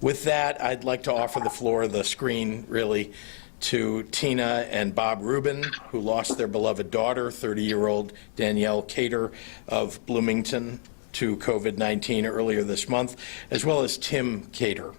With that, I'd like to offer the floor, the screen really, to Tina and Bob Rubin, who lost their beloved daughter, 30-year-old Danielle Cater of Bloomington, to COVID-19 earlier this month, as well as Tim Cater,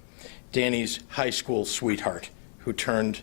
Danny's high school sweetheart, who turned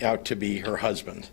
out to be her husband.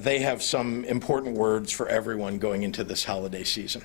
They have some important words for everyone going into this holiday season.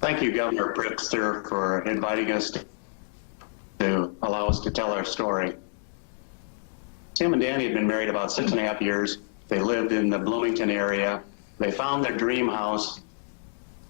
Thank you, Governor Pritzker, for inviting us to allow us to tell our story. Tim and Danny had been married about 6.5 years. They lived in the Bloomington area. They found their dream house.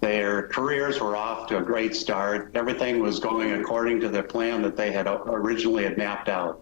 Their careers were off to a great start. Everything was going according to the plan that they had originally mapped out.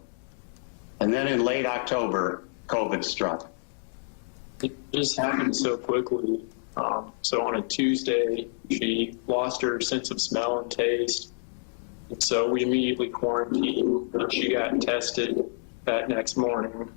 And then in late October, COVID struck. It just happened so quickly. So on a Tuesday, she lost her sense of smell and taste. And so we immediately quarantined, and she got tested that next morning.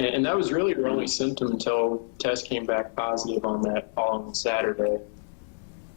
And that was really her only symptom until test came back positive on that following Saturday.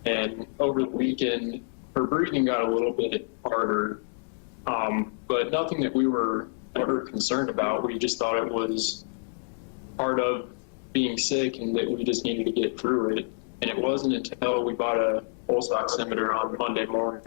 And over the weekend, her breathing got a little bit harder, but nothing that we were ever concerned about. We just thought it was part of being sick and that we just needed to get through it. And it wasn't until we bought a pulse oximeter on Monday morning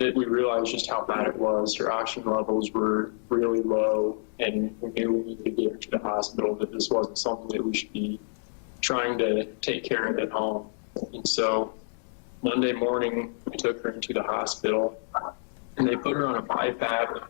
that we realized just how bad it was. Her oxygen levels were really low, and we knew we needed to get her to the hospital, that this wasn't something that we should be trying to take care of at home. And so Monday morning, we took her into the hospital, and they put her on a BiPAP,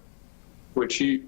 which she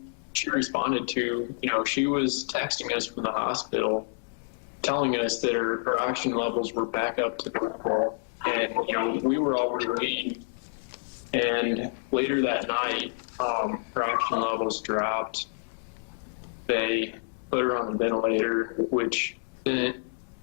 responded to. You know, she was texting us from the hospital, telling us that her oxygen levels were back up to normal. And, you know, we were all relieved. And later that night, her oxygen levels dropped. They put her on the ventilator, which then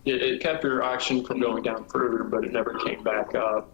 it kept her oxygen from going down further, but it never came back up.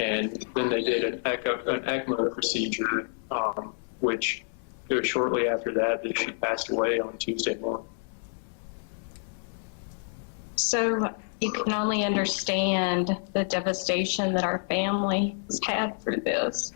And then they did an ECMO procedure, which it was shortly after that she passed away on Tuesday morning. So you can only understand the devastation that our family has had through this.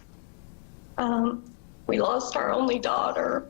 We lost our only daughter.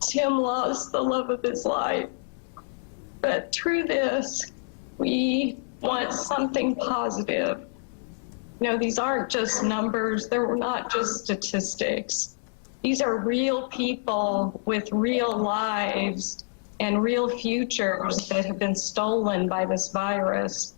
Tim lost the love of his life. But through this, we want something positive. You know, these aren't just numbers. They're not just statistics. These are real people with real lives and real futures that have been stolen by this virus.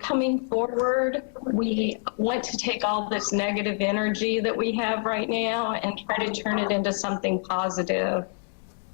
Coming forward, we want to take all this negative energy that we have right now and try to turn it into something positive.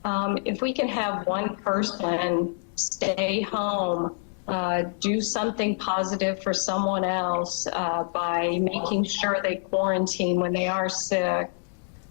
If we can have one person stay home, do something positive for someone else by making sure they quarantine when they are sick,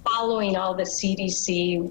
following all the CDC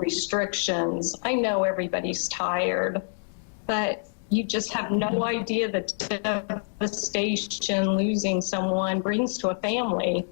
restrictions. I know everybody's tired, but you just have no idea the devastation losing someone brings to a family.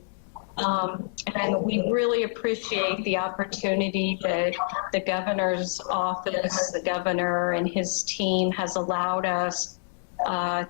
And we really appreciate the opportunity that the governor's office, the governor and his team has allowed us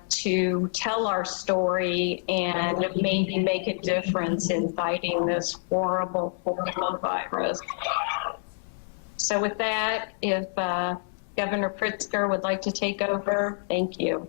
to tell our story and maybe make a difference in fighting this horrible, horrible virus. So with that, if Governor Pritzker would like to take over, thank you.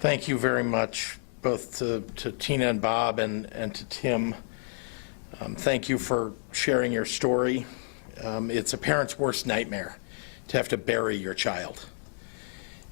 Thank you very much, both to Tina and Bob and to Tim. Thank you for sharing your story. It's a parent's worst nightmare to have to bury your child.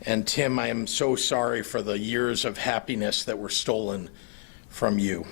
And Tim, I am so sorry for the years of happiness that were stolen from you.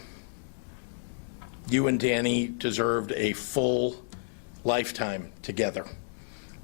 You and Danny deserved a full lifetime together,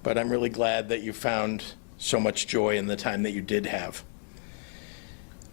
but I'm really glad that you found so much joy in the time that you did have.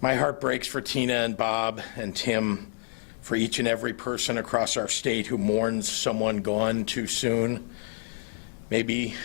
My heart breaks for Tina and Bob and Tim, for each and every person across our state who mourns someone gone too soon. Maybe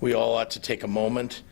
we all ought to take a moment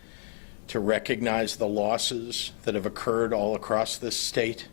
to recognize the losses that have occurred all across this state.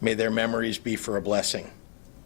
May their memories be for a blessing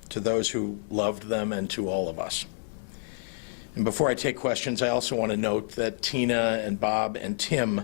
to those who loved them and to all of us. And before I take questions, I also want to note that Tina and Bob and Tim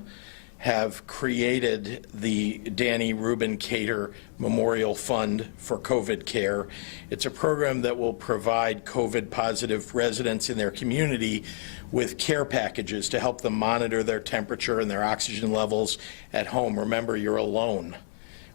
have created the Danny Rubin Cater Memorial Fund for COVID Care. It's a program that will provide COVID-positive residents in their community with care packages to help them monitor their temperature and their oxygen levels at home. Remember, you're alone.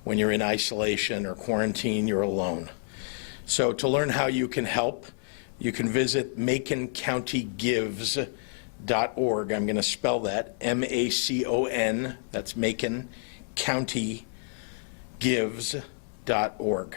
When you're in isolation or quarantine, you're alone. So to learn how you can help, you can visit MaconCountyGives.org. I'm going to spell that, M-A-C-O-N, that's Macon County Gives.org.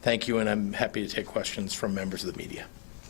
Thank you, and I'm happy to take questions from members of the media.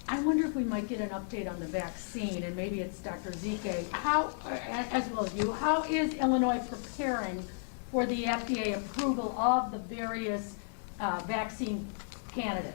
I wonder if we might get an update on the vaccine, and maybe it's Dr. Zike, how, as well as you, how is Illinois preparing for the FDA approval of the various vaccine candidates?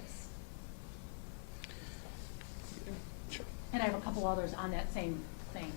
And I have a couple others on that same thing.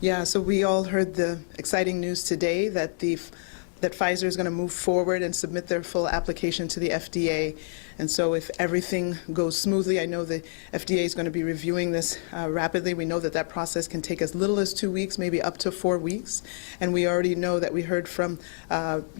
Yeah, so we all heard the exciting news today that that Pfizer is going to move forward and submit their full application to the FDA. And so if everything goes smoothly, I know the FDA is going to be reviewing this rapidly. We know that that process can take as little as 2 weeks, maybe up to 4 weeks. And we already know that we heard from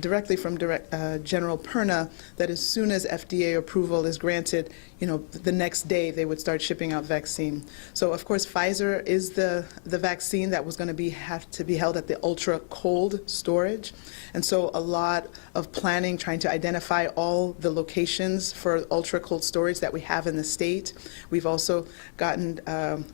directly from General Perna that as soon as FDA approval is granted, the next day they would start shipping out vaccine. So of course Pfizer is the vaccine that was going to have to be held at the ultra cold storage. And so a lot of planning, trying to identify all the locations for ultra cold storage that we have in the state. We've also gotten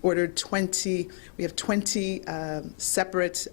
ordered 20, we have 20 separate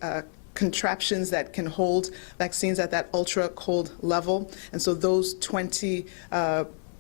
contraptions that can hold vaccines at that ultra cold level. And so those 20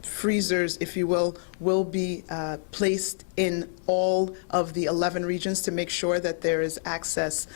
freezers, if you will be placed in all of the 11 regions to make sure that there is access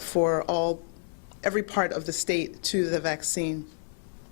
for every part of the state to the vaccine.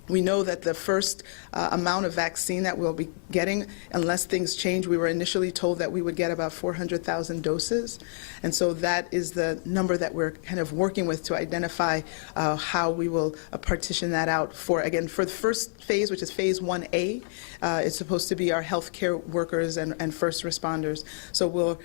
We know that the first amount of vaccine that we'll be getting, unless things change, we were initially told that we would get about 400,000 doses. And so that is the number that we're kind of working with to identify how we will partition that out for the first phase, which is phase 1A. It's supposed to be our healthcare workers and first responders. So we'll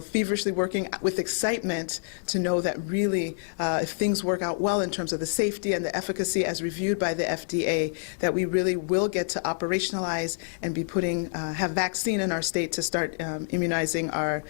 feverishly working with excitement to know that really, if things work out well in terms of the safety and the efficacy as reviewed by the FDA, that we really will get to operationalize and be have vaccine in our state to start immunizing our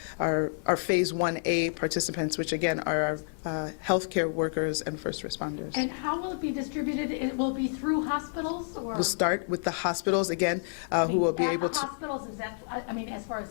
phase 1A participants, which again are our healthcare workers and first responders. And how will it be distributed? Will it be through hospitals? Or? We'll start with the hospitals again, who will be able to. Hospitals, is that, as far as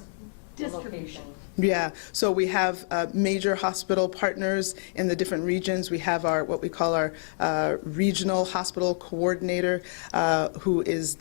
distribution? Yeah, so we have major hospital partners in the different regions. We have what we call our regional hospital coordinator, who is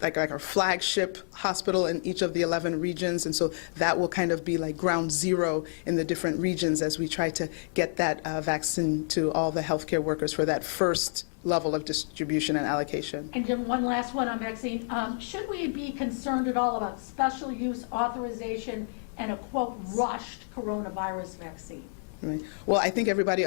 like our flagship hospital in each of the 11 regions. And so that will kind of be like ground zero in the different regions as we try to get that vaccine to all the healthcare workers for that first level of distribution and allocation. And Jim, one last one on vaccine. Should we be concerned at all about special use authorization and a, quote, rushed coronavirus vaccine? Right. Well, I think everybody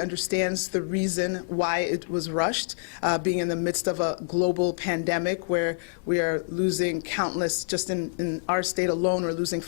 understands the reason why it was rushed, being in the midst of a global pandemic where we are losing countless, just in our state alone, we're losing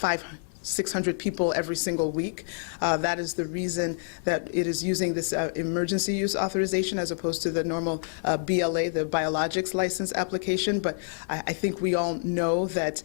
600 people every single week. That is the reason that it is using this emergency use authorization as opposed to the normal BLA, the biologics license application. But I think we all know that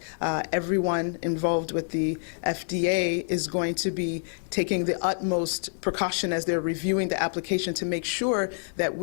everyone involved with the FDA is going to be taking the utmost precaution as they're reviewing the application to make sure that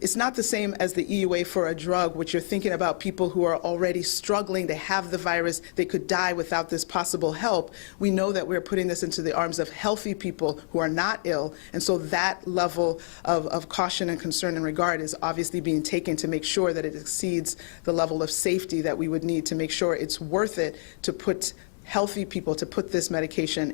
it's not the same as the EUA for a drug, which you're thinking about people who are already struggling, they have the virus, they could die without this possible help. We know that we're putting this into the arms of healthy people who are not ill, and so that level of caution and concern and regard is obviously being taken to make sure that it exceeds the level of safety that we would need to make sure it's worth it to put healthy people, to put this medication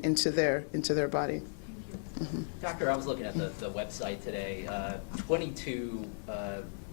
into their body. Doctor, I was looking at the website today. 22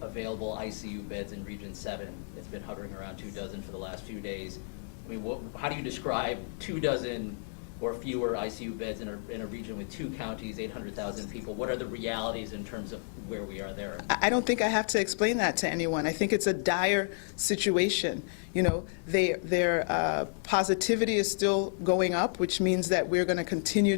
available ICU beds in Region 7. It's been hovering around 24 for the last few days. I mean, how do you describe 24 or fewer ICU beds in a region with 2 counties, 800,000 people? What are the realities in terms of where we are there? I don't think I have to explain that to anyone. I think it's a dire situation. You know, their positivity is still going up, which means that we're going to continue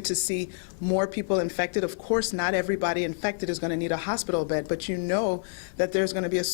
to see more people infected. Of course, not everybody infected is going to need a hospital bed, but you know that there's going to be a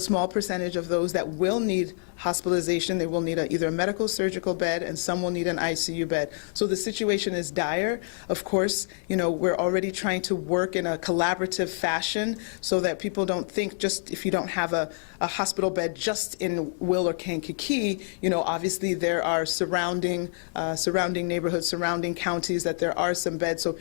small percentage of those that will need hospitalization. They will need either a medical surgical bed, and some will need an ICU bed. So the situation is dire. Of course, you know, we're already trying to work in a collaborative fashion so that people don't think just if you don't have a hospital bed just in Will or Kankakee, you know, obviously there are surrounding neighborhoods, surrounding counties that there are some beds. So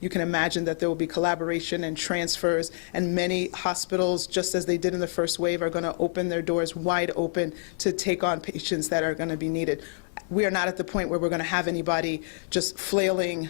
you can imagine that there will be collaboration and transfers, and many hospitals, just as they did in the first wave, are going to open their doors wide open to take on patients that are going to be needed. We are not at the point where we're going to have anybody just flailing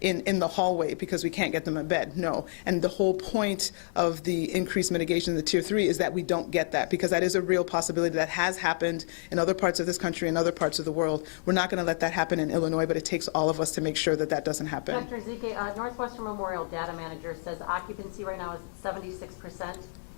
in the hallway because we can't get them a bed. No. And the whole point of the increased mitigation in the Tier 3 is that we don't get that, because that is a real possibility that has happened in other parts of this country and other parts of the world. We're not going to let that happen in Illinois, but it takes all of us to make sure that that doesn't happen. Dr. Zike, Northwestern Memorial data manager says occupancy right now is 76%.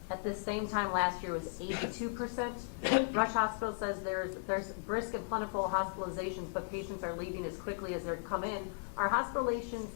At the same time last year was 82%. Rush Hospital says there's brisk and plentiful hospitalizations, but patients are leaving as quickly as they're come in. Are hospitalizations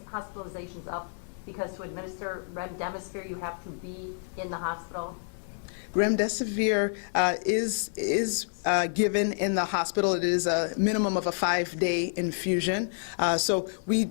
up because to administer remdesivir you have to be in the hospital? Remdesivir is given in the hospital. It is a minimum of a 5-day infusion. So we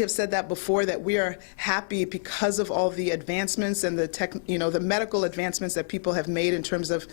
have said that before, that we are happy because of all the advancements and the medical advancements that people have made in terms of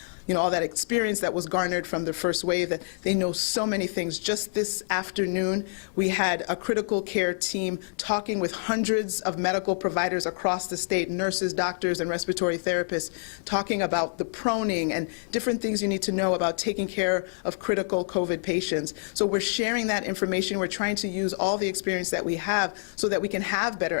all that experience that was garnered from the first wave, that they know so many things. Just this afternoon, we had a critical care team talking with hundreds of medical providers across the state, nurses, doctors, and respiratory therapists, talking about the proning and different things you need to know about taking care of critical COVID patients. So we're sharing that information. We're trying to use all the experience that we have so that we can have better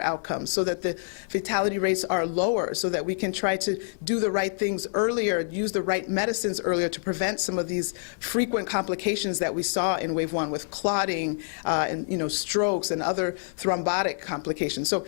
outcomes, so that the fatality rates are lower, so that we can try to do the right things earlier, use the right medicines earlier to prevent some of these frequent complications that we saw in wave 1 with clotting and strokes and other thrombotic complications. So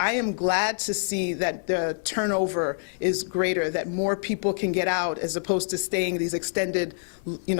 I am glad to see that the turnover is greater, that more people can get out as opposed to staying these extended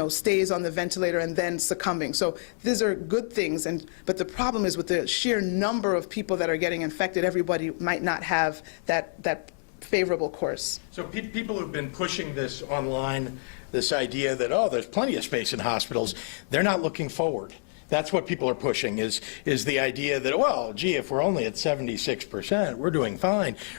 stays on the ventilator and then succumbing. So these are good things, but the problem is with the sheer number of people that are getting infected, everybody might not have that favorable course. So people who've been pushing this online, this idea that, there's plenty of space in hospitals, they're not looking forward. That's what people are pushing, is the idea that, if we're only at 76%, we're doing fine.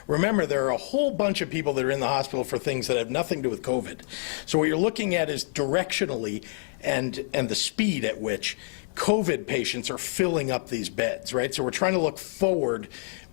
Remember, there are a whole bunch of people that are in the hospital for things that have nothing to do with COVID. So what you're looking at is directionally and the speed at which COVID patients are filling up these beds, right? So we're trying to look forward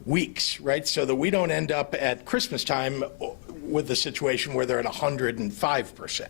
weeks, right? So that we don't end up at Christmas time with the situation where they're at 105%.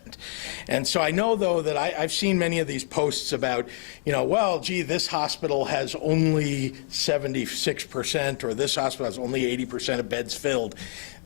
And so I know, though, that I've seen many of these posts about, this hospital has only 76%, or this hospital has only 80% of beds filled.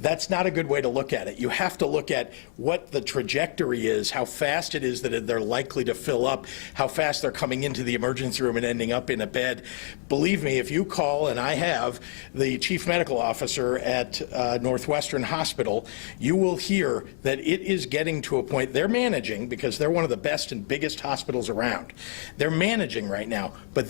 That's not a good way to look at it. You have to look at what the trajectory is, how fast it is that they're likely to fill up, how fast they're coming into the emergency room and ending up in a bed. Believe me, if you call, and I have, the chief medical officer at Northwestern Hospital, you will hear that it is getting to a point, they're managing, because they're one of the best and biggest hospitals around. They're managing right now, but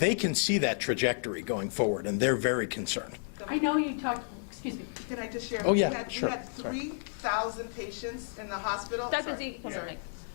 they can see that trajectory going forward, and they're very concerned. I know you talked, excuse me. Can I just share? Oh, yeah, sure. We had 3,000 patients in the hospital. Dr. Zeke,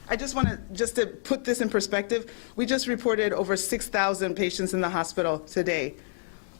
I just want to put this in perspective. We just reported over 6,000 patients in the hospital today.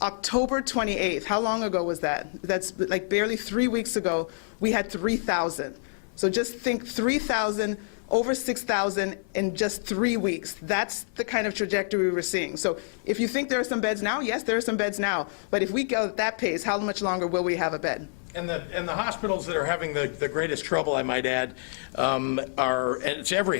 October 28th, how long ago was that? That's like barely 3 weeks ago, we had 3,000. So just think 3,000, over 6,000 in just 3 weeks. That's the kind of trajectory we're seeing. So if you think there are some beds now, yes, there are some beds now. But if we go at that pace, how much longer will we have a bed? And the hospitals that are having the greatest trouble, I might add, are, and it's every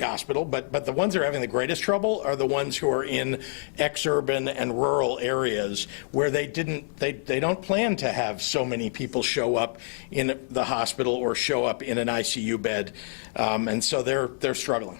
hospital, but the ones that are having the greatest trouble are the ones who are in ex-urban and rural areas where they don't plan to have so many people show up in the hospital or show up in an ICU bed, and so they're struggling.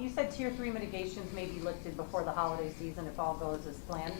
You said Tier 3 mitigations may be lifted before the holiday season if all goes as planned.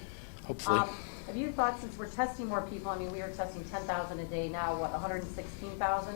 Hopefully. Have you thought, since we're testing more people, I mean, we are testing 10,000 a day now, what, 116,000,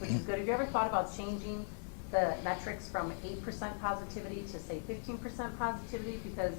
which is good. Have you ever thought about changing the metrics from 8% positivity to, say, 15% positivity? Because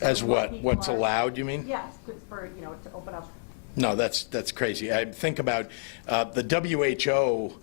As what's allowed, you mean? Yes, for, to open up. No, that's crazy. I think about the WHO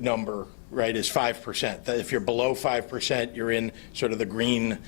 number, right, is 5%. That if you're below 5%, you're in sort of the green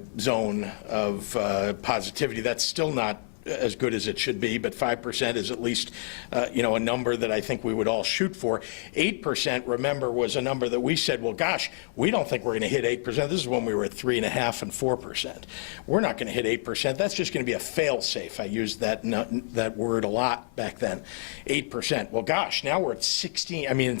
zone of positivity. That's still not as good as it should be, but 5% is at least, a number that I think we would all shoot for. 8%, remember, was a number that we said, well, gosh, we don't think we're going to hit 8%. This is when we were at 3.5% and 4%. We're not going to hit 8%. That's just going to be a fail-safe. I used that word a lot back then. 8%. Well, gosh, now we're at 16. I mean, in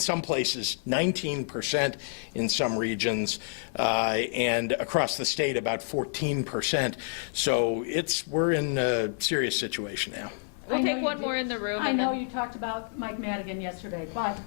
some places, 19% in some regions, and across the state, about 14%. So we're in a serious situation now. We'll take one more in the room. I know you talked about Mike Madigan yesterday, but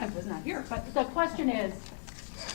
I was not here. But the question is,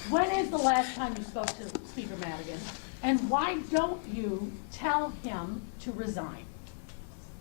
when is the last time you spoke to Speaker Madigan, and why don't you tell him to resign?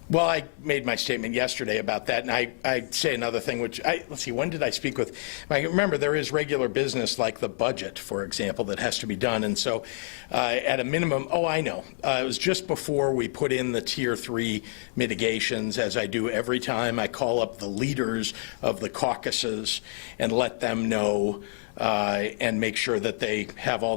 Well, I made my statement yesterday about that, and I'd say another thing, which let's see, when did I speak with? Remember, there is regular business like the budget, for example, that has to be done, and so at a minimum, I know, it was just before we put in the Tier 3 mitigations, as I do every time. I call up the leaders of the caucuses and let them know and make sure that they have all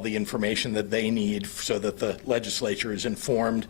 the information that they need so that the legislature is informed.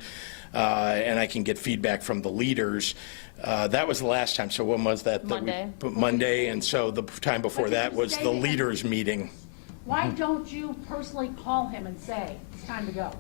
And I can get feedback from the leaders. That was the last time. So when was that? Monday. Monday, and so the time before that was the leaders' meeting. Why don't you personally call him and say, it's time to go?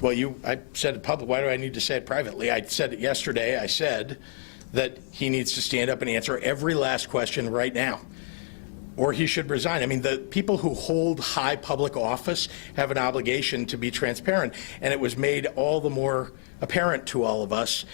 Well, I said it publicly. Why do I need to say it privately? I said it yesterday. I said that he needs to stand up and answer every last question right now, or he should resign. I mean, the people who hold high public office have an obligation to be transparent, and it was made all the more apparent to all of us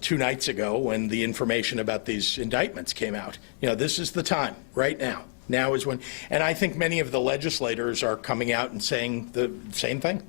2 nights ago when the information about these indictments came out. This is the time, right now. Now is when, and I think many of the legislators are coming out and saying the same thing.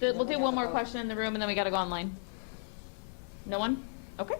We'll do one more question in the room, and then we got to go online. No one? Okay.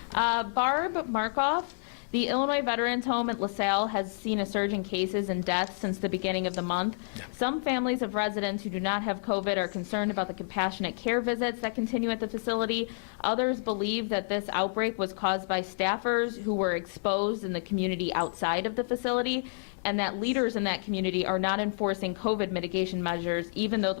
Barb Markoff. The Illinois Veterans Home at LaSalle has seen a surge in cases and deaths since the beginning of the month. Yeah. Some families of residents who do not have COVID are concerned about the compassionate care visits that continue at the facility. Others believe that this outbreak was caused by staffers who were exposed in the community outside of the facility, and that leaders in that community are not enforcing COVID mitigation measures, even though the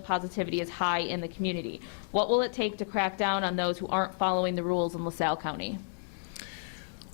positivity is high in the community. What will it take to crack down on those who aren't following the rules in LaSalle County?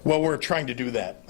Well, we're trying to do that.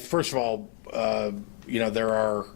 First of all, there are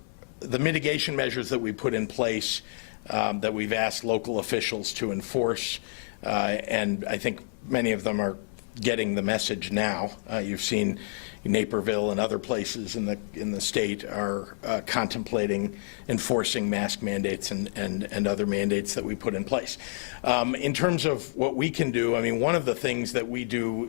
the mitigation measures that we put in place that we've asked local officials to enforce, and I think many of them are getting the message now. You've seen Naperville and other places in the state are contemplating enforcing mask mandates and other mandates that we put in place. In terms of what we can do, I mean, one of the things that we do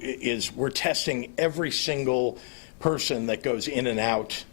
is we're testing every single person that goes in and out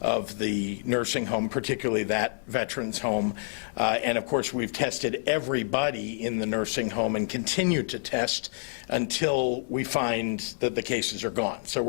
of the nursing home, particularly that veterans home. And of course, we've tested everybody in the nursing home and continue to test until we find that the cases are gone. So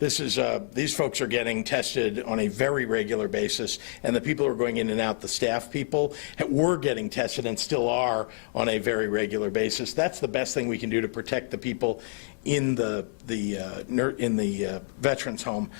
these folks are getting tested on a very regular basis, and the people who are going in and out, the staff people, were getting tested and still are on a very regular basis. That's the best thing we can do to protect the people in the veterans home.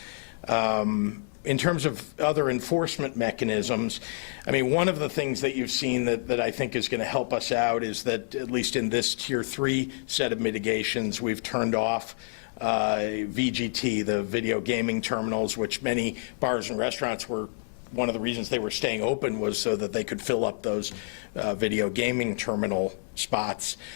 In terms of other enforcement mechanisms, I mean, one of the things that you've seen that I think is going to help us out is that, at least in this Tier 3 set of mitigations, we've turned off VGT, the video gaming terminals, which many bars and restaurants were, one of the reasons they were staying open was so that they could fill up those video gaming terminal spots.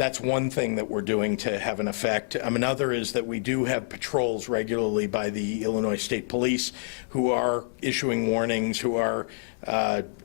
That's one thing that we're doing to have an effect. Another is that we do have patrols regularly by the Illinois State Police who are issuing warnings, who are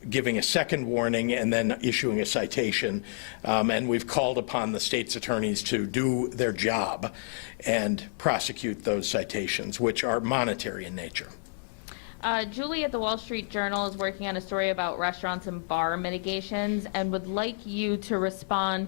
giving a second warning and then issuing a citation. And we've called upon the state's attorneys to do their job and prosecute those citations, which are monetary in nature. Julie at the Wall Street Journal is working on a story about restaurants and bar mitigations and would like you to respond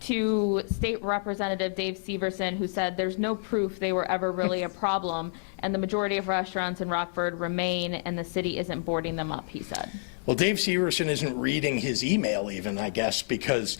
to State Representative Dave Severson, who said there's no proof they were ever really a problem, and the majority of restaurants in Rockford remain, and the city isn't boarding them up, he said. Well, Dave Severson isn't reading his email even, I guess, because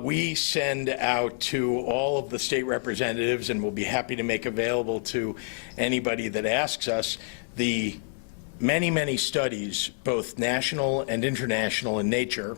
we send out to all of the state representatives, and we'll be happy to make available to anybody that asks us, the many, many studies, both national and international in nature,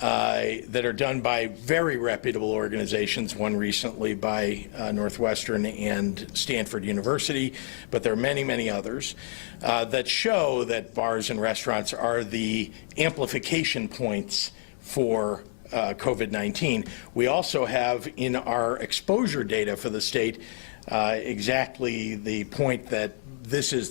that are done by very reputable organizations, one recently by Northwestern and Stanford University, but there are many, many others, that show that bars and restaurants are the amplification points for COVID-19. We also have in our exposure data for the state exactly the point that this is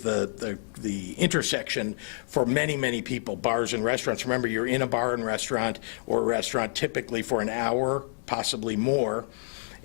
the intersection for many, many people, bars and restaurants. Remember, you're in a bar and restaurant or a restaurant typically for an hour, possibly more,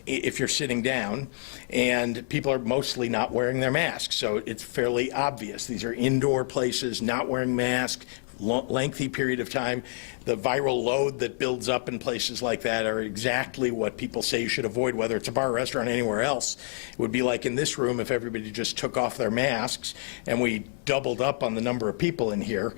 if you're sitting down, and people are mostly not wearing their masks. So it's fairly obvious. These are indoor places, not wearing masks, lengthy period of time. The viral load that builds up in places like that are exactly what people say you should avoid, whether it's a bar, restaurant, anywhere else. It would be like in this room if everybody just took off their masks and we doubled up on the number of people in here.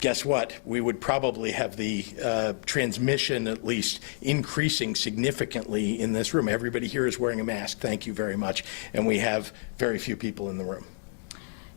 Guess what? We would probably have the transmission at least increasing significantly in this room. Everybody here is wearing a mask. Thank you very much. And we have very few people in the room.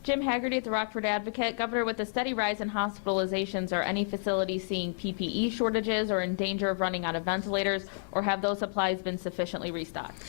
Jim Haggerty at the Rockford Advocate. Governor, with the steady rise in hospitalizations, are any facilities seeing PPE shortages or in danger of running out of ventilators, or have those supplies been sufficiently restocked?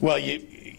Well,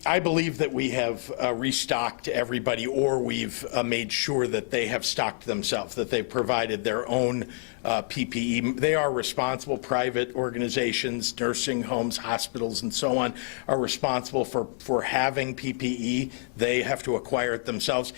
I believe that we have restocked everybody, or we've made sure that they have stocked themselves, that they've provided their own PPE. They are responsible. Private organizations, nursing homes, hospitals, and so on are responsible for having PPE. They have to acquire it themselves.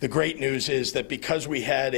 The great news is that because we had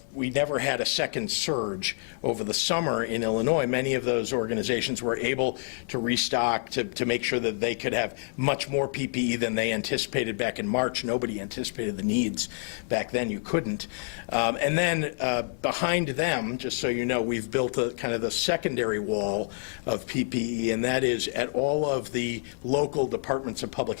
we never had a second surge over the summer in Illinois, many of those organizations were able to restock to make sure that they could have much more PPE than they anticipated back in March. Nobody anticipated the needs back then. You couldn't. And then behind them, just so you know, we've built a kind of the secondary wall of PPE, and that is at all of the local departments of public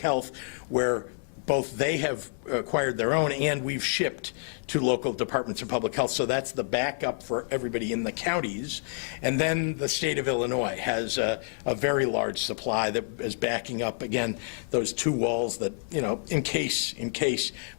health, where both they have acquired their own and we've shipped to local departments of public health. So that's the backup for everybody in the counties. And then the state of Illinois has a very large supply that is backing up, again, those two walls that, you know, in case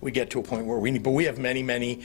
we get to a point where we need. But we have many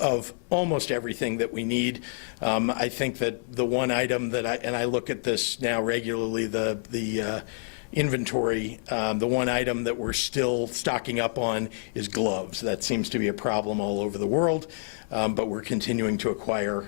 of almost everything that we need. I think that the one item that I look at this now regularly, the inventory, the one item that we're still stocking up on is gloves. That seems to be a problem all over the world, but we're continuing to acquire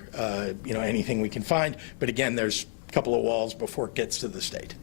anything we can find. But again, there's a couple of walls before it gets to the state.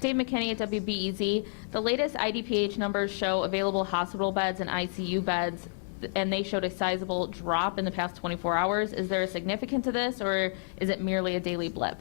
Dave McKinney at WBEZ. The latest IDPH numbers show available hospital beds and ICU beds, and they showed a sizable drop in the past 24 hours. Is there a significance to this, or is it merely a daily blip?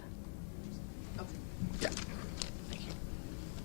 Yeah.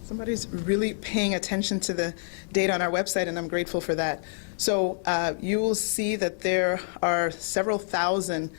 Somebody's really paying attention to the data on our website, and I'm grateful for that. So you will see that there are several thousand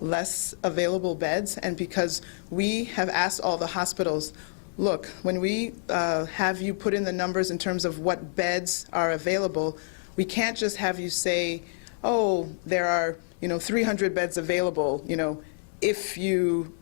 less available beds, and because we have asked all the hospitals, look, when we have you put in the numbers in terms of what beds are available, we can't just have you say, oh, there are 300 beds available, if you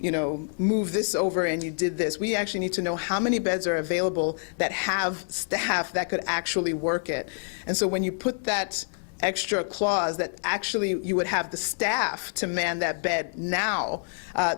move this over and you did this. We actually need to know how many beds are available that have staff that could actually work it. And so when you put that extra clause that actually you would have the staff to man that bed now,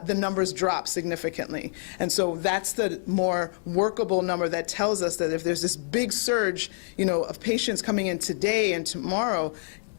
the numbers drop significantly. And so that's the more workable number that tells us that if there's this big surge, of patients coming in today and tomorrow,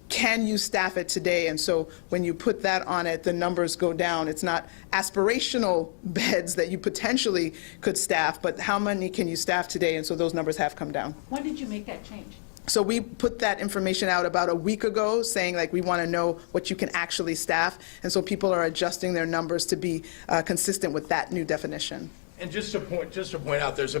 can you staff it today? And so when you put that on it, the numbers go down. It's not aspirational beds that you potentially could staff, but how many can you staff today? And so those numbers have come down. When did you make that change? So we put that information out about a week ago, saying like we want to know what you can actually staff. And so people are adjusting their numbers to be consistent with that new definition. And just to point out, there's a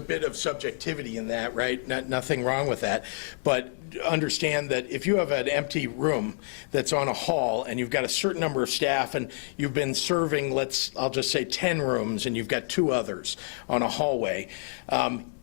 bit of subjectivity in that, right? Nothing wrong with that. But understand that if you have an empty room that's on a hall and you've got a certain number of staff and you've been serving, I'll just say 10 rooms, and you've got 2 others on a hallway,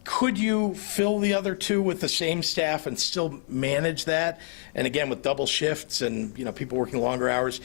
could you fill the other 2 with the same staff and still manage that? And again, with double shifts and people working longer hours,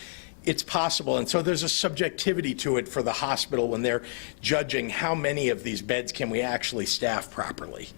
it's possible. And so there's a subjectivity to it for the hospital when they're judging how many of these beds can we actually staff properly.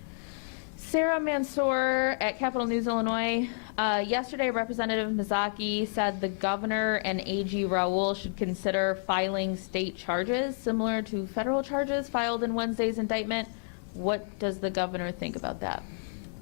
Sarah Mansour at Capital News, Illinois. Yesterday, Representative Mizaki said the governor and AG Raul should consider filing state charges similar to federal charges filed in Wednesday's indictment. What does the governor think about that?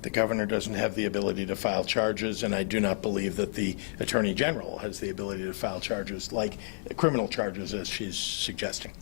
The governor doesn't have the ability to file charges, and I do not believe that the Attorney General has the ability to file charges, like criminal charges, as she's suggesting.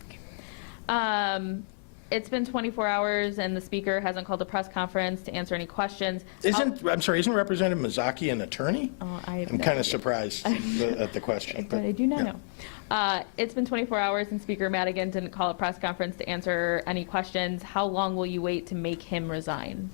It's been 24 hours, and the Speaker hasn't called a press conference to answer any questions. Isn't Representative Mizaki an attorney? I'm kind of surprised at the question. But I do not know. It's been 24 hours, and Speaker Madigan didn't call a press conference to answer any questions. How long will you wait to make him resign?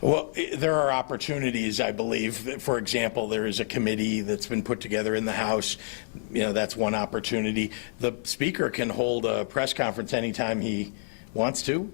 Well, there are opportunities, I believe. For example, there is a committee that's been put together in the House. That's one opportunity. The Speaker can hold a press conference anytime he wants to.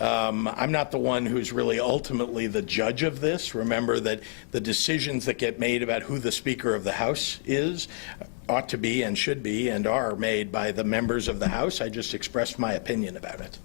I'm not the one who's really ultimately the judge of this. Remember that the decisions that get made about who the Speaker of the House is ought to be and should be and are made by the members of the House. I just expressed my opinion about it.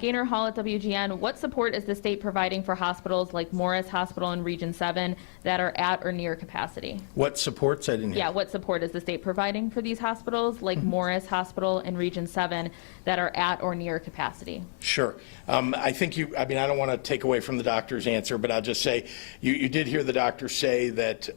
Gaynor Hall at WGN, what support is the state providing for hospitals like Morris Hospital in Region 7 that are at or near capacity? What supports? I didn't hear. Yeah, what support is the state providing for these hospitals like Morris Hospital in Region 7 that are at or near capacity? Sure. I think I don't want to take away from the doctor's answer, but I'll just say you did hear the doctor say that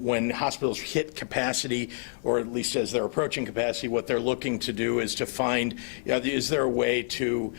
when hospitals hit capacity, or at least as they're approaching capacity, what they're looking to do is to find, is there a way to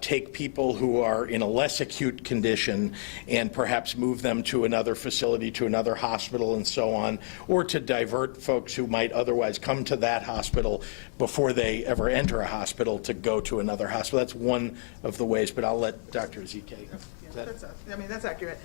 take people who are in a less acute condition and perhaps move them to another facility, to another hospital and so on, or to divert folks who might otherwise come to that hospital before they ever enter a hospital to go to another hospital. That's one of the ways, but I'll let Dr. Ezike. That's accurate.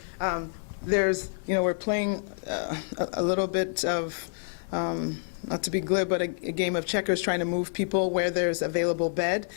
There's, we're playing a little bit of, not to be glib, but a game of checkers, trying to move people where there's available bed.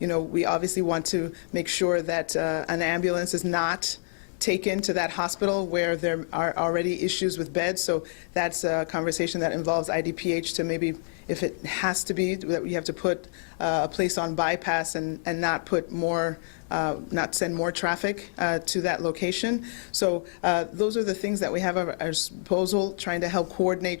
We obviously want to make sure that an ambulance is not taken to that hospital where there are already issues with beds. So that's a conversation that involves IDPH to maybe, if it has to be, that we have to put a place on bypass and not put more, not send more traffic to that location. So those are the things that we have at our disposal, trying to help coordinate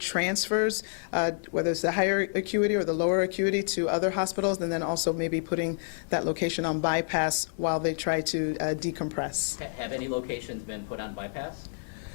transfers, whether it's the higher acuity or the lower acuity, to other hospitals, and then also maybe putting that location on bypass while they try to decompress. Have any locations been put on bypass?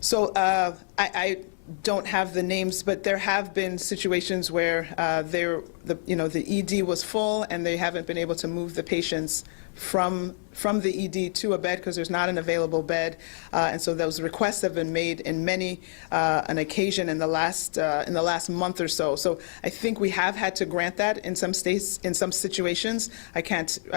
So I don't have the names, but there have been situations where the ED was full and they haven't been able to move the patients from the ED to a bed because there's not an available bed, and so those requests have been made in many an occasion in the last month or so. So I think we have had to grant that in some states, in some situations. I can't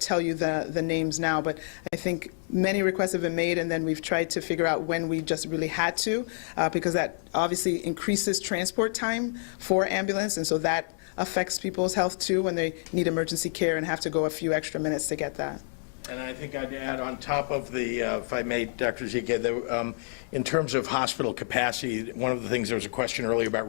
tell you the names now, but I think many requests have been made, and then we've tried to figure out when we just really had to, because that obviously increases transport time for ambulance, and so that affects people's health too when they need emergency care and have to go a few extra minutes to get that. And I think I'd add on top of the, if I may, Dr. Ezike, in terms of hospital capacity, one of the things, there was a question earlier about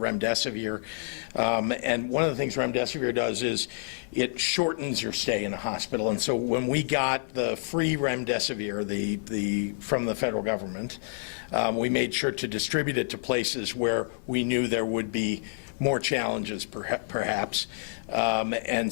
remdesivir, and one of the things remdesivir does is it shortens your stay in a hospital. And so when we got the free remdesivir, from the federal government, we made sure to distribute it to places where we knew there would be more challenges perhaps. And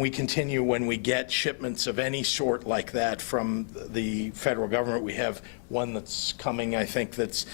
we continue when we get shipments of any sort like that from the federal government. We have one that's coming, I think, that's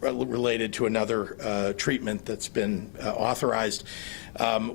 related to another treatment that's been authorized.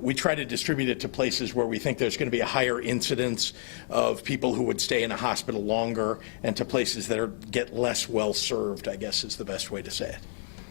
We try to distribute it to places where we think there's going to be a higher incidence of people who would stay in a hospital longer, and to places that get less well served, I guess is the best way to say it.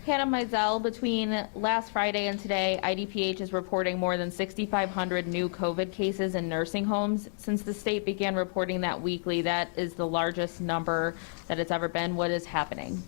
Hannah Mizell, between last Friday and today, IDPH is reporting more than 6,500 new COVID cases in nursing homes. Since the state began reporting that weekly, that is the largest number that it's ever been. What is happening?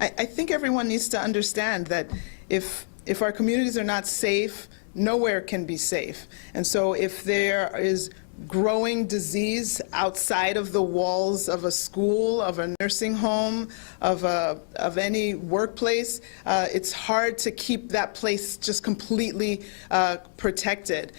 I think everyone needs to understand that if our communities are not safe, nowhere can be safe. And so if there is growing disease outside of the walls of a school, of a nursing home, of any workplace, it's hard to keep that place just completely protected.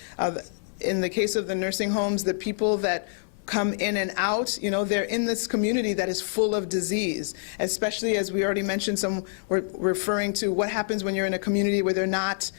In the case of the nursing homes, the people that come in and out, you know, they're in this community that is full of disease, especially as we already mentioned, we're referring to what happens when you're in a community where they're not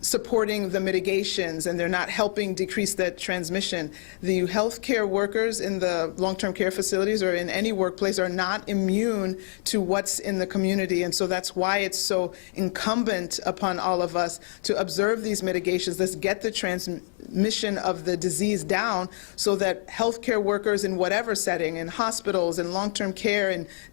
supporting the mitigations and they're not helping decrease the transmission. The healthcare workers in the long-term care facilities or in any workplace are not immune to what's in the community, and so that's why it's so incumbent upon all of us to observe these mitigations. Let's get the transmission of the disease down so that healthcare workers in whatever setting, in hospitals, in long-term care, in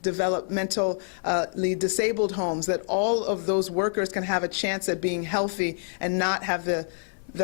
developmentally disabled homes, that all of those workers can have a chance at being healthy and not have the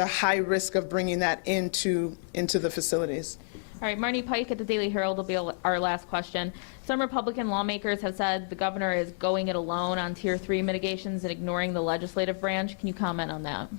high risk of bringing that into the facilities. All right, Marnie Pike at the Daily Herald will be our last question. Some Republican lawmakers have said the governor is going it alone on Tier 3 mitigations and ignoring the legislative branch. Can you comment on that?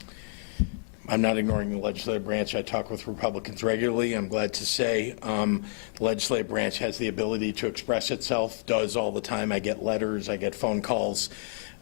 I'm not ignoring the legislative branch. I talk with Republicans regularly. I'm glad to say the legislative branch has the ability to express itself, does all the time. I get letters, I get phone calls.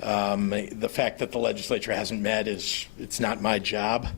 The fact that the legislature hasn't met it's not my job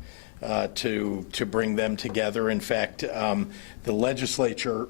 to bring them together. In fact, the legislature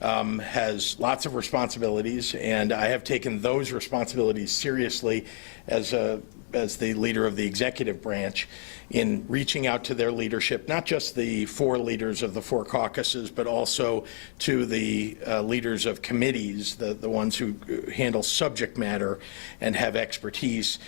has lots of responsibilities, and I have taken those responsibilities seriously as the leader of the executive branch in reaching out to their leadership, not just the 4 leaders of the 4 caucuses, but also to the leaders of committees, the ones who handle subject matter and have expertise,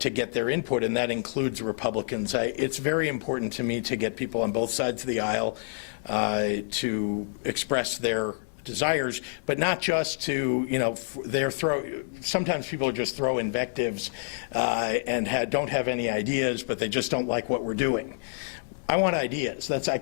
to get their input, and that includes Republicans. It's very important to me to get people on both sides of the aisle to express their desires, but not just to, you know, sometimes people just throw invectives and don't have any ideas, but they just don't like what we're doing. I want ideas. I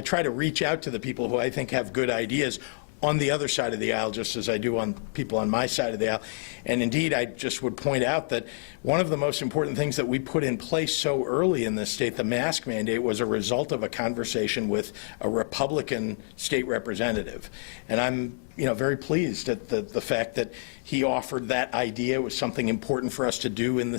try to reach out to the people who I think have good ideas on the other side of the aisle, just as I do on people on my side of the aisle. And indeed, I just would point out that one of the most important things that we put in place so early in this state, the mask mandate, was a result of a conversation with a Republican state representative. And I'm very pleased at the fact that he offered that idea. It was something important for us to do in the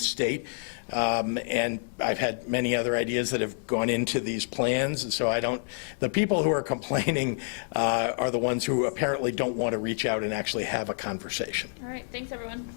state. And I've had many other ideas that have gone into these plans. And so the people who are complaining are the ones who apparently don't want to reach out and actually have a conversation. All right, thanks everyone.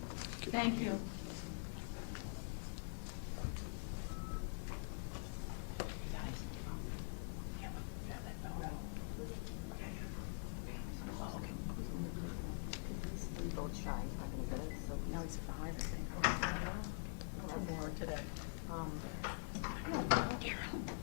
Thank you.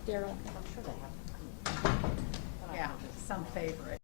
Daryl, I'm sure they have. Yeah, some favorite.